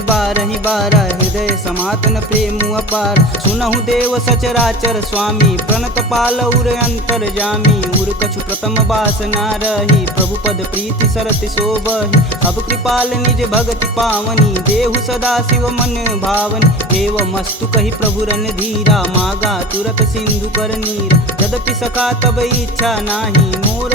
बारहि बारा हृदय समातन प्रेम अपार। सुनहु देव सचराचर स्वामी प्रणत पाल उर अंतर जामी। उर कछु प्रथम बास ना रही प्रभु पद प्रीति सरति शोभहि। अब कृपाल निज भगति पावनी देहु सदा शिव मन भावनी। एवमस्तु कहि प्रभु रन धीरा मागा तुरत सिंधु कर नीर। यद्यपि सखा तब इच्छा नाही मोर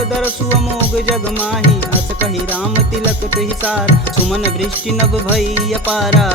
दरसु अमोघ जग माही। अस कहि राम तिलक तुहि सार सुमन वृष्टि नभ भई अपारा।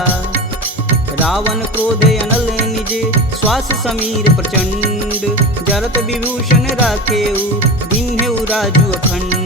रावण क्रोधे अनल निज श्वास समीर प्रचंड। जरत विभूषण राखेऊ दिन्हेऊ राजु अखंड।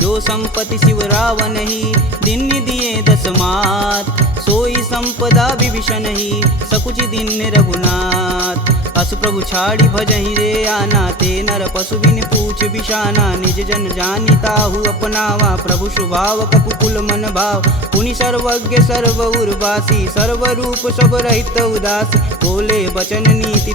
जो संपत्ति शिव रावण ही दिन दिए दस मात। सोई संपदा विभीषण ही सकुच दिन रघुनाथ। अस प्रभु छाड़ी भजहि रे आना ते नर पशु बिन पूछ बिशाना। निज जन जानि ताहु अपनावा प्रभु स्वभाव कपुकुल मन भाव। पुनि सर्वज्ञ सर्व उर्वासी सर्वरूप सब रहित उदासी। बोले बचन नीति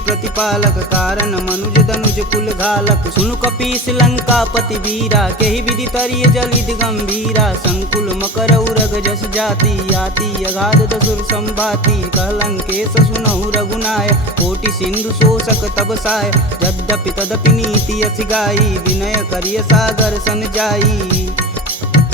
प्रतिपालक कारण मनुज धनुज कुल घालक। सुनु कपीस लंकापति वीरा केहि विधि तरिय जलिद गंभीरा। संकुल मकर उरग जस जाति याति अगाध दसुर संभाति। कहलंकेश सुनहु रघुनाय कोटि सिंधु शोषक तब साय। यद्यपि तदपि नीति यस गाई विनय करिय सागर सन जाई।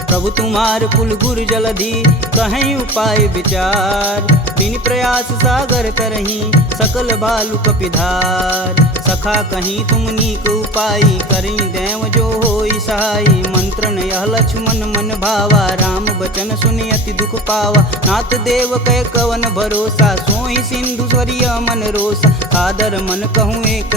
प्रभु तुम्हार कुल गुर जलधि कहीं उपाय विचार। बिन प्रयास सागर तरही सकल भालु कपिधार। सखा कहीं तुम नीक उपाय करी देव जो होई सहाई। मंत्र यह लक्ष्मण मन भावा राम बचन सुनि अति दुख पावा। नाथ देव कह कवन भरोसा सोहि सिंधु स्वरिय मन रोसा। आदर मन कहूँ एक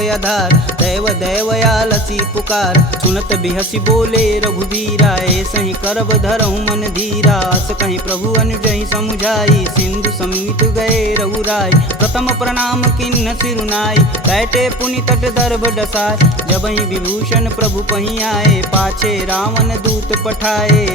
आधार दैव दैवयालसी पुकार। सुनत बिहसी बोले रघुबीरा ऐसहि करब धरहु मन धीरा। अस कहीं प्रभु अनुजहि समुझाई सिंधु समीत गए रघुराय। प्रथम प्रणाम किन्न सिरुनाई कैटे पुनि तट दर्भ डसाय। जबहि विभूषण प्रभु पही आए पाछे रावण दूत पठाए।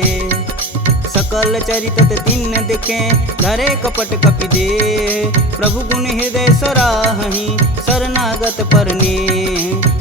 सकल चरित तिन्न देखे धरे कपट कपि दे। प्रभु गुण हृदय सराहि शरणागत परने।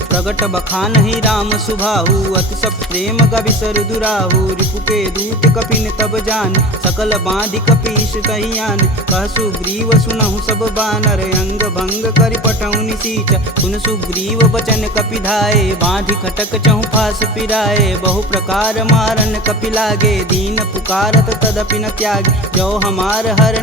प्रगट बखानहि राम सुभाहु अति सब प्रेम गविसर दुराहु। रिपु के दूत कपिन तब जान सकल बांधि कपीश तहियान। कह सुग्रीव सुनहु सब बानर अंग भंग करि पठऊ निसीच। सुन सुग्रीव बचन कपि धाये बांधि खटक चहु फास पिराए। बहु प्रकार मारन कपि लागे दीन पुकारत तदपि न त्याग। जो हमार हर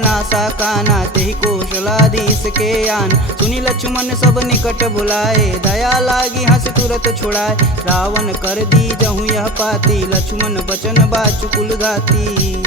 नासा काना तेहि कौशलाधीश के आन। सुनि लक्ष्मण सब निकट बुलाए दया लागी हंस तुरत छुड़ाए। रावण कर दी जहूँ यह पाती लक्ष्मण बचन बाचुकुल घाती।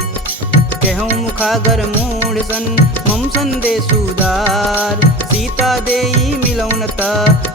कहूँ मुखागर मूढ़ सन मम संदेशु उदार। सीता देई मिलौनता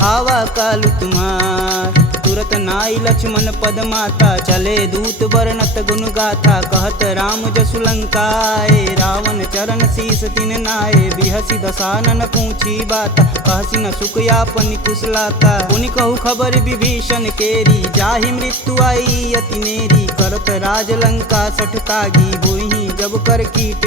आवा कालु तुम्हार। तुरत नाई लक्ष्मण पद माता, चले दूत बरनत गुण गाथा, कहत राम जसु लंकाए, रावण चरण शीस तिन नाये, बिहसी दसानन पूछी बाता, कहसी न सुख यापन कुशलाता, पुनि कहु खबर विभीषण केरी, जाहि मृत्यु आई अति नेरी, करत राज लंका सठ तागी, भूहि जब कर कीट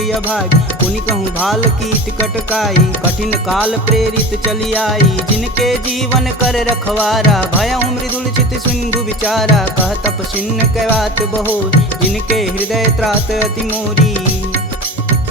अभागी, पुनि कहूँ भाल कीट कटकाई, कठिन काल प्रेरित चली आई, जिनके जीवन कर रखवारा, भयउ मृदुल चित सिंधु विचारा, कह तपसिन्न कै बात बहो, जिनके हृदय त्रात अति मोरी,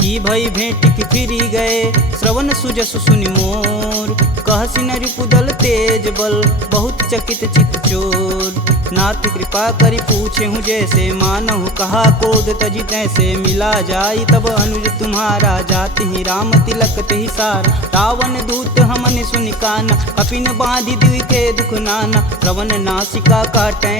की भई भेंट की फिरी गए, श्रवण सुजस सुनि मोर, कहसी न रिपुदल तेज बल, बहुत चकित चित चोर, नाथ कृपा करि पूछे हूँ जैसे, मानहु कहा कोद तजि तैसे, मिला जाई तब अनुज तुम्हारा, जाति ही राम तिलक तेहि सारा, रावण दूत हमन सुनि काना, कपिन बांधि दिवि के दुख नाना, श्रवण नासिका काटै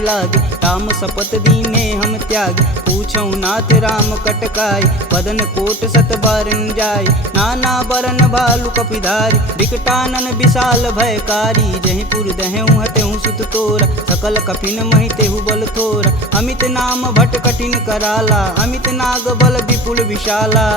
लागे, राम शपथ दीने हम त्याग, पूछऊ नाथ राम कटकाई, बदन कोट सत बारन जाय, नाना बरन भालु कपिधारी, विकटानन विशाल भयकारी, जहि पुर दहु हतेहु सुत तोरा, सकल कपिन महि तेहु बल थोरा, अमित नाम भट कठिन कराला, अमित नाग बल विपुल विशाला,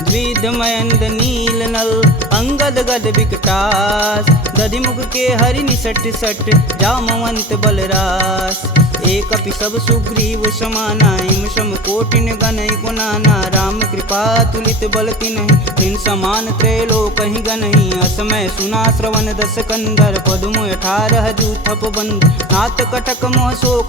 द्विध मयंद नील नल, अंगद गद विकटास, दधिमुख के हरि निसट सट, जामवंत बलरास, एक अपि सब सुग्रीव समाना, इम सम कोटिन गनई गुनाना, राम कृपा तुलित बल तिन्हि, तिन समान त्रैलोक कहीं गनहि, असमय सुना श्रवण दस कंदर, पदुम 18 जूथप बंद, नाथ कटक मोह सो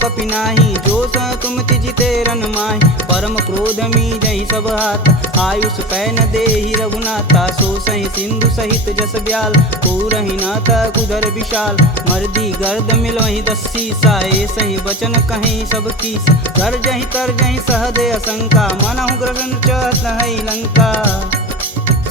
कपि नाही, जो स तुम तिजिते रन माहि, परम क्रोध मी जहि सब हाथ, आयुष पैन देहि रघुनाथा, सो सहि सिंधु सहित जस ब्याल, पूरहि नाथा कुधर विशाल, मर्दी गर्द मिलोहि 10 सीसा, सही बचन कहीं सब कीस, गर्जहि तरजहि सहदे असंका, मनहु ग्रसन चहत है लंका,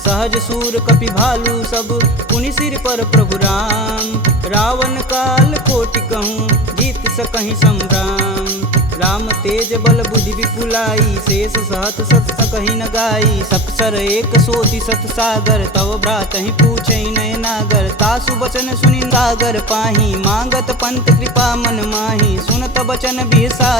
सहज सूर कपि भालू सब, पुनि सिर पर प्रभु राम, रावण काल कोटि कहूँ, जीत सकहि संग्राम, राम तेज बल बुद्धि विपुलाई, शेष सहत सत सकहि न गाई, सकसर एक सोति सत सागर, तव भ्रात ही पूछै नय नागर, तासु बचन सुनि सागर पाही, मांगत पंत कृपा मन माही, सुनत बचन बिहसा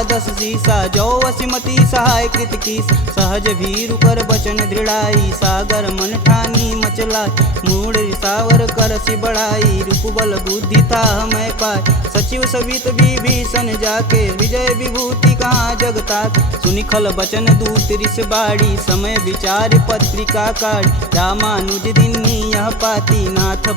10 सीसा, जो वसिमती सहाय कृत कीस, सहज भीरु कर बचन दृढ़ाई, सागर मन ठानी मचला, मूढ़ सावर करसि बढ़ाई, रूप बल बुद्धि था मैं पाय, सचिव सवित विभीषण जाके, विजय विभूति कहाँ जगता, सुनिखल बचन दूत रिस बाड़ी, समय विचार पत्रिका काढ़, रामानुज दिन्नी यह पाती, नाथ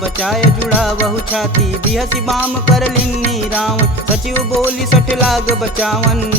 बचाय जुड़ा बहु छाती, बिहसी बाम कर लिन्नी रावण, सचिव बोली सठ लाग बचावन,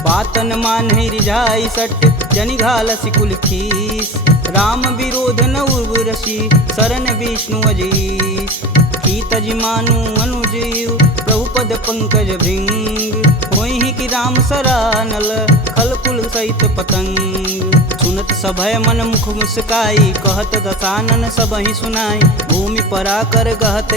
बातन मान रिझाई सट, जनि घालसी कुल खीस, राम विरोध न उर्वरसी, शरण विष्णु अजीस, की तज मानु अनुजीव, प्रभु पद पंकज भृंग, होहि कि राम सरानल, खल कुल सहित पतंग, सुनत सभय मन मुख मुस्काई, कहत दसानन सबहि सुनाई, भूमि परा कर गहत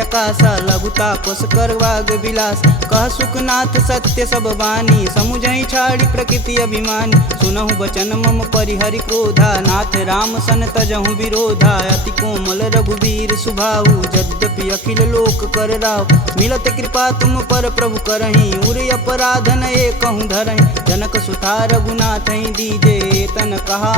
आकाशा, लघु तापस कर वाग विलास, कह सुखनाथ सत्य सब बानी, समुझहि छाड़ी प्रकृति अभिमानी, सुनहु बचन मम परिहरि क्रोधा, नाथ राम सन तजहु विरोधा, अति कोमल रघुवीर सुभाऊ, यद्यपि अखिल लोक कर राव, मिलत कृपा तुम पर प्रभु करहि, उर अपराधन एकहु धरहि, जनक सुता रघुनाथ दीजे, तन कहा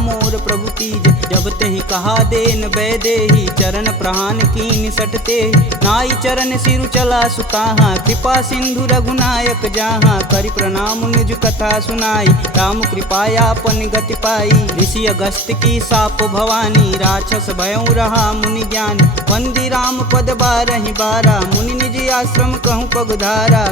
मोर प्रभु तीज, जब तेहि कहा देन बैदेही, चरण प्रहान कीन सटते, नाई चरण सिरु चला सुताहा, कृपा सिंधु रघुनायक जहाँ, करि प्रणाम निज कथा सुनाई, राम कृपायापन गति पाई, ऋषि अगस्त की साप भवानी, राक्षस भयउ रहा मुनि ज्ञान, वंदी राम पद 12 मुनि निज आश्रम कहूँ पगधारा,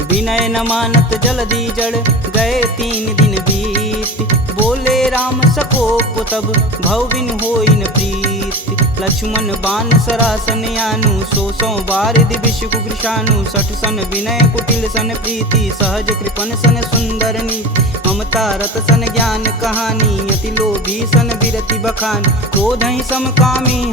विनय न मानत जलधि जड़, गए 3 दिन बीत, बोले राम सकोप तब, भव बिन होई न प्रीत, लक्ष्मण बान सरासन यानु, 100 बार दिविश कुकृशानु, 60 सन विनय कुटिल सन प्रीति, सहज कृपन सन सुंदर नीति, ममता रत सन ज्ञान कहानी, अति लोभी सन विरत अति बखान। क्रोध ही समकामी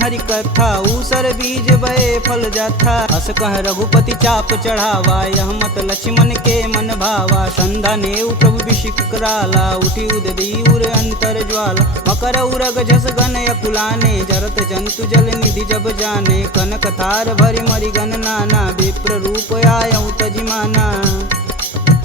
हरि कथा, ऊसर बीज बए फल जाथा। अस कह रघुपति चाप चढ़ावा, यह मत लक्ष्मण के मन भावा। संधा नेउ प्रभु विषिक कराला, उठी उददी उर अंतर ज्वाला। मकर उरग झस गन अकुलाने, जरत जंतु जल निधि जब जाने। कनक थार भरि मरि गन नाना, विप्र रूप आयउ तजिमाना।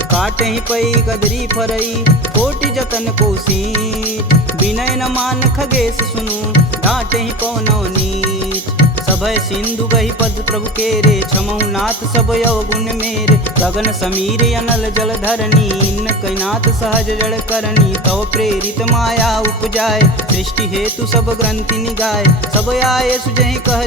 काटे ही पई कदरी फरई, कोटि जतन कोसीट। विनय न मान खगेश सुनु, डांटे ही पौनौ नीच। सभय सिंधु गही पद प्रभु केरे, छमहु नाथ सब यवगुण मेरे। गगन समीर अनल जल धरनी, इन कैनाथ सहज जड़ करनी। तव प्रेरित माया उपजाय, सृष्टि हेतु सब ग्रंथि निगाय। सब आये सुजहि कह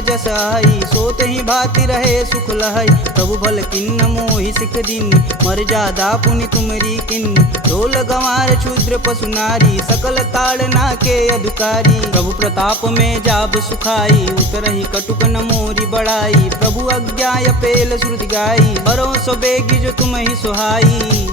जस आई, सोत ही भाति रहे सुख लहई। प्रभु भल किन्न मोहि सिख दीनी, मर्यादा पुनि तुमरी किन्नी। ढोल गंवार क्षुद्र पशु नारी, सकल ताड़ना के अधिकारी। प्रभु प्रताप में जाब सुखाई, उतरहि कटुक न मोरी बड़ाई। प्रभु आज्ञा पेल श्रुति गाई, बरो सो बेगी जो तुम ही सुहाई।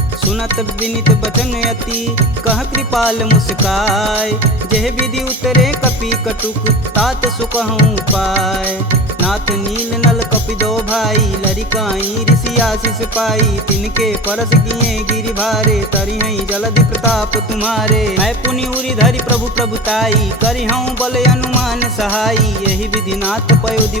सुनत विनित बचन अति, कह कृपाल मुस्काय। जेह विधि उतरे कपि कटुक, तात सुकहूँ पाय। नाथ नील नल कपि दो भाई, लरिकाई ऋषि आशीष पाई। तिनके परस किए गिरि भारे, तरिहै जलधि प्रताप तुम्हारे। मैं पुनि उरि धरि प्रभु प्रभुताई, करिहऊँ बल अनुमान सहाई। यही विधि नाथ पयोधि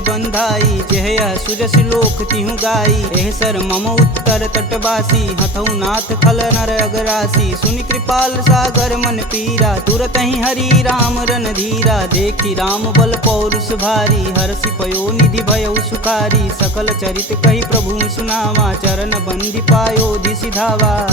बंधाई, जेह यह सुजस लोक तिहु गाई। एह सर मम उत्तर तटवासी, हथऊ नाथ खल नर अगरासी। सुनि कृपाल सागर मन पीरा, तुरत ही हरि राम रन धीरा। देखी राम बल पौरुष भारी, हरषि पयो निधि भयउ सुखारी। सकल चरित कही प्रभु सुनावा, चरण बंधि पायोधि सिधावा।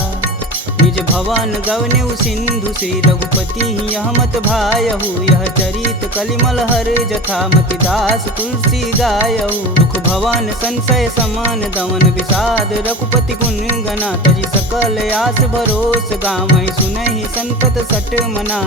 निज भवन गवनेउ सिंधु से, रघुपति यह मत भायहु। यह चरित कलिमल हर जथा, मति दास तुलसी गायहु। दुख भवन संशय समान, दमन विषाद रघुपति गुण गना। तजि सकल आस भरोस, गावहि सुनहि संतत सट मना।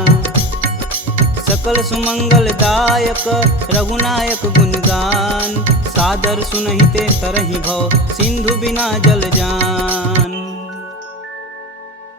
सकल सुमंगल दायक रघुनायक गुणगान, सादर सुनहि ते तरहि भव, सिंधु बिना जल जान।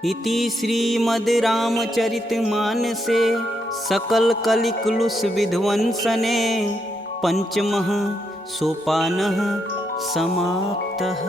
इति श्रीमद् रामचरित मानसे, सकल कलिकुलुष विध्वंसने। पंचमः सोपानः समाप्तः।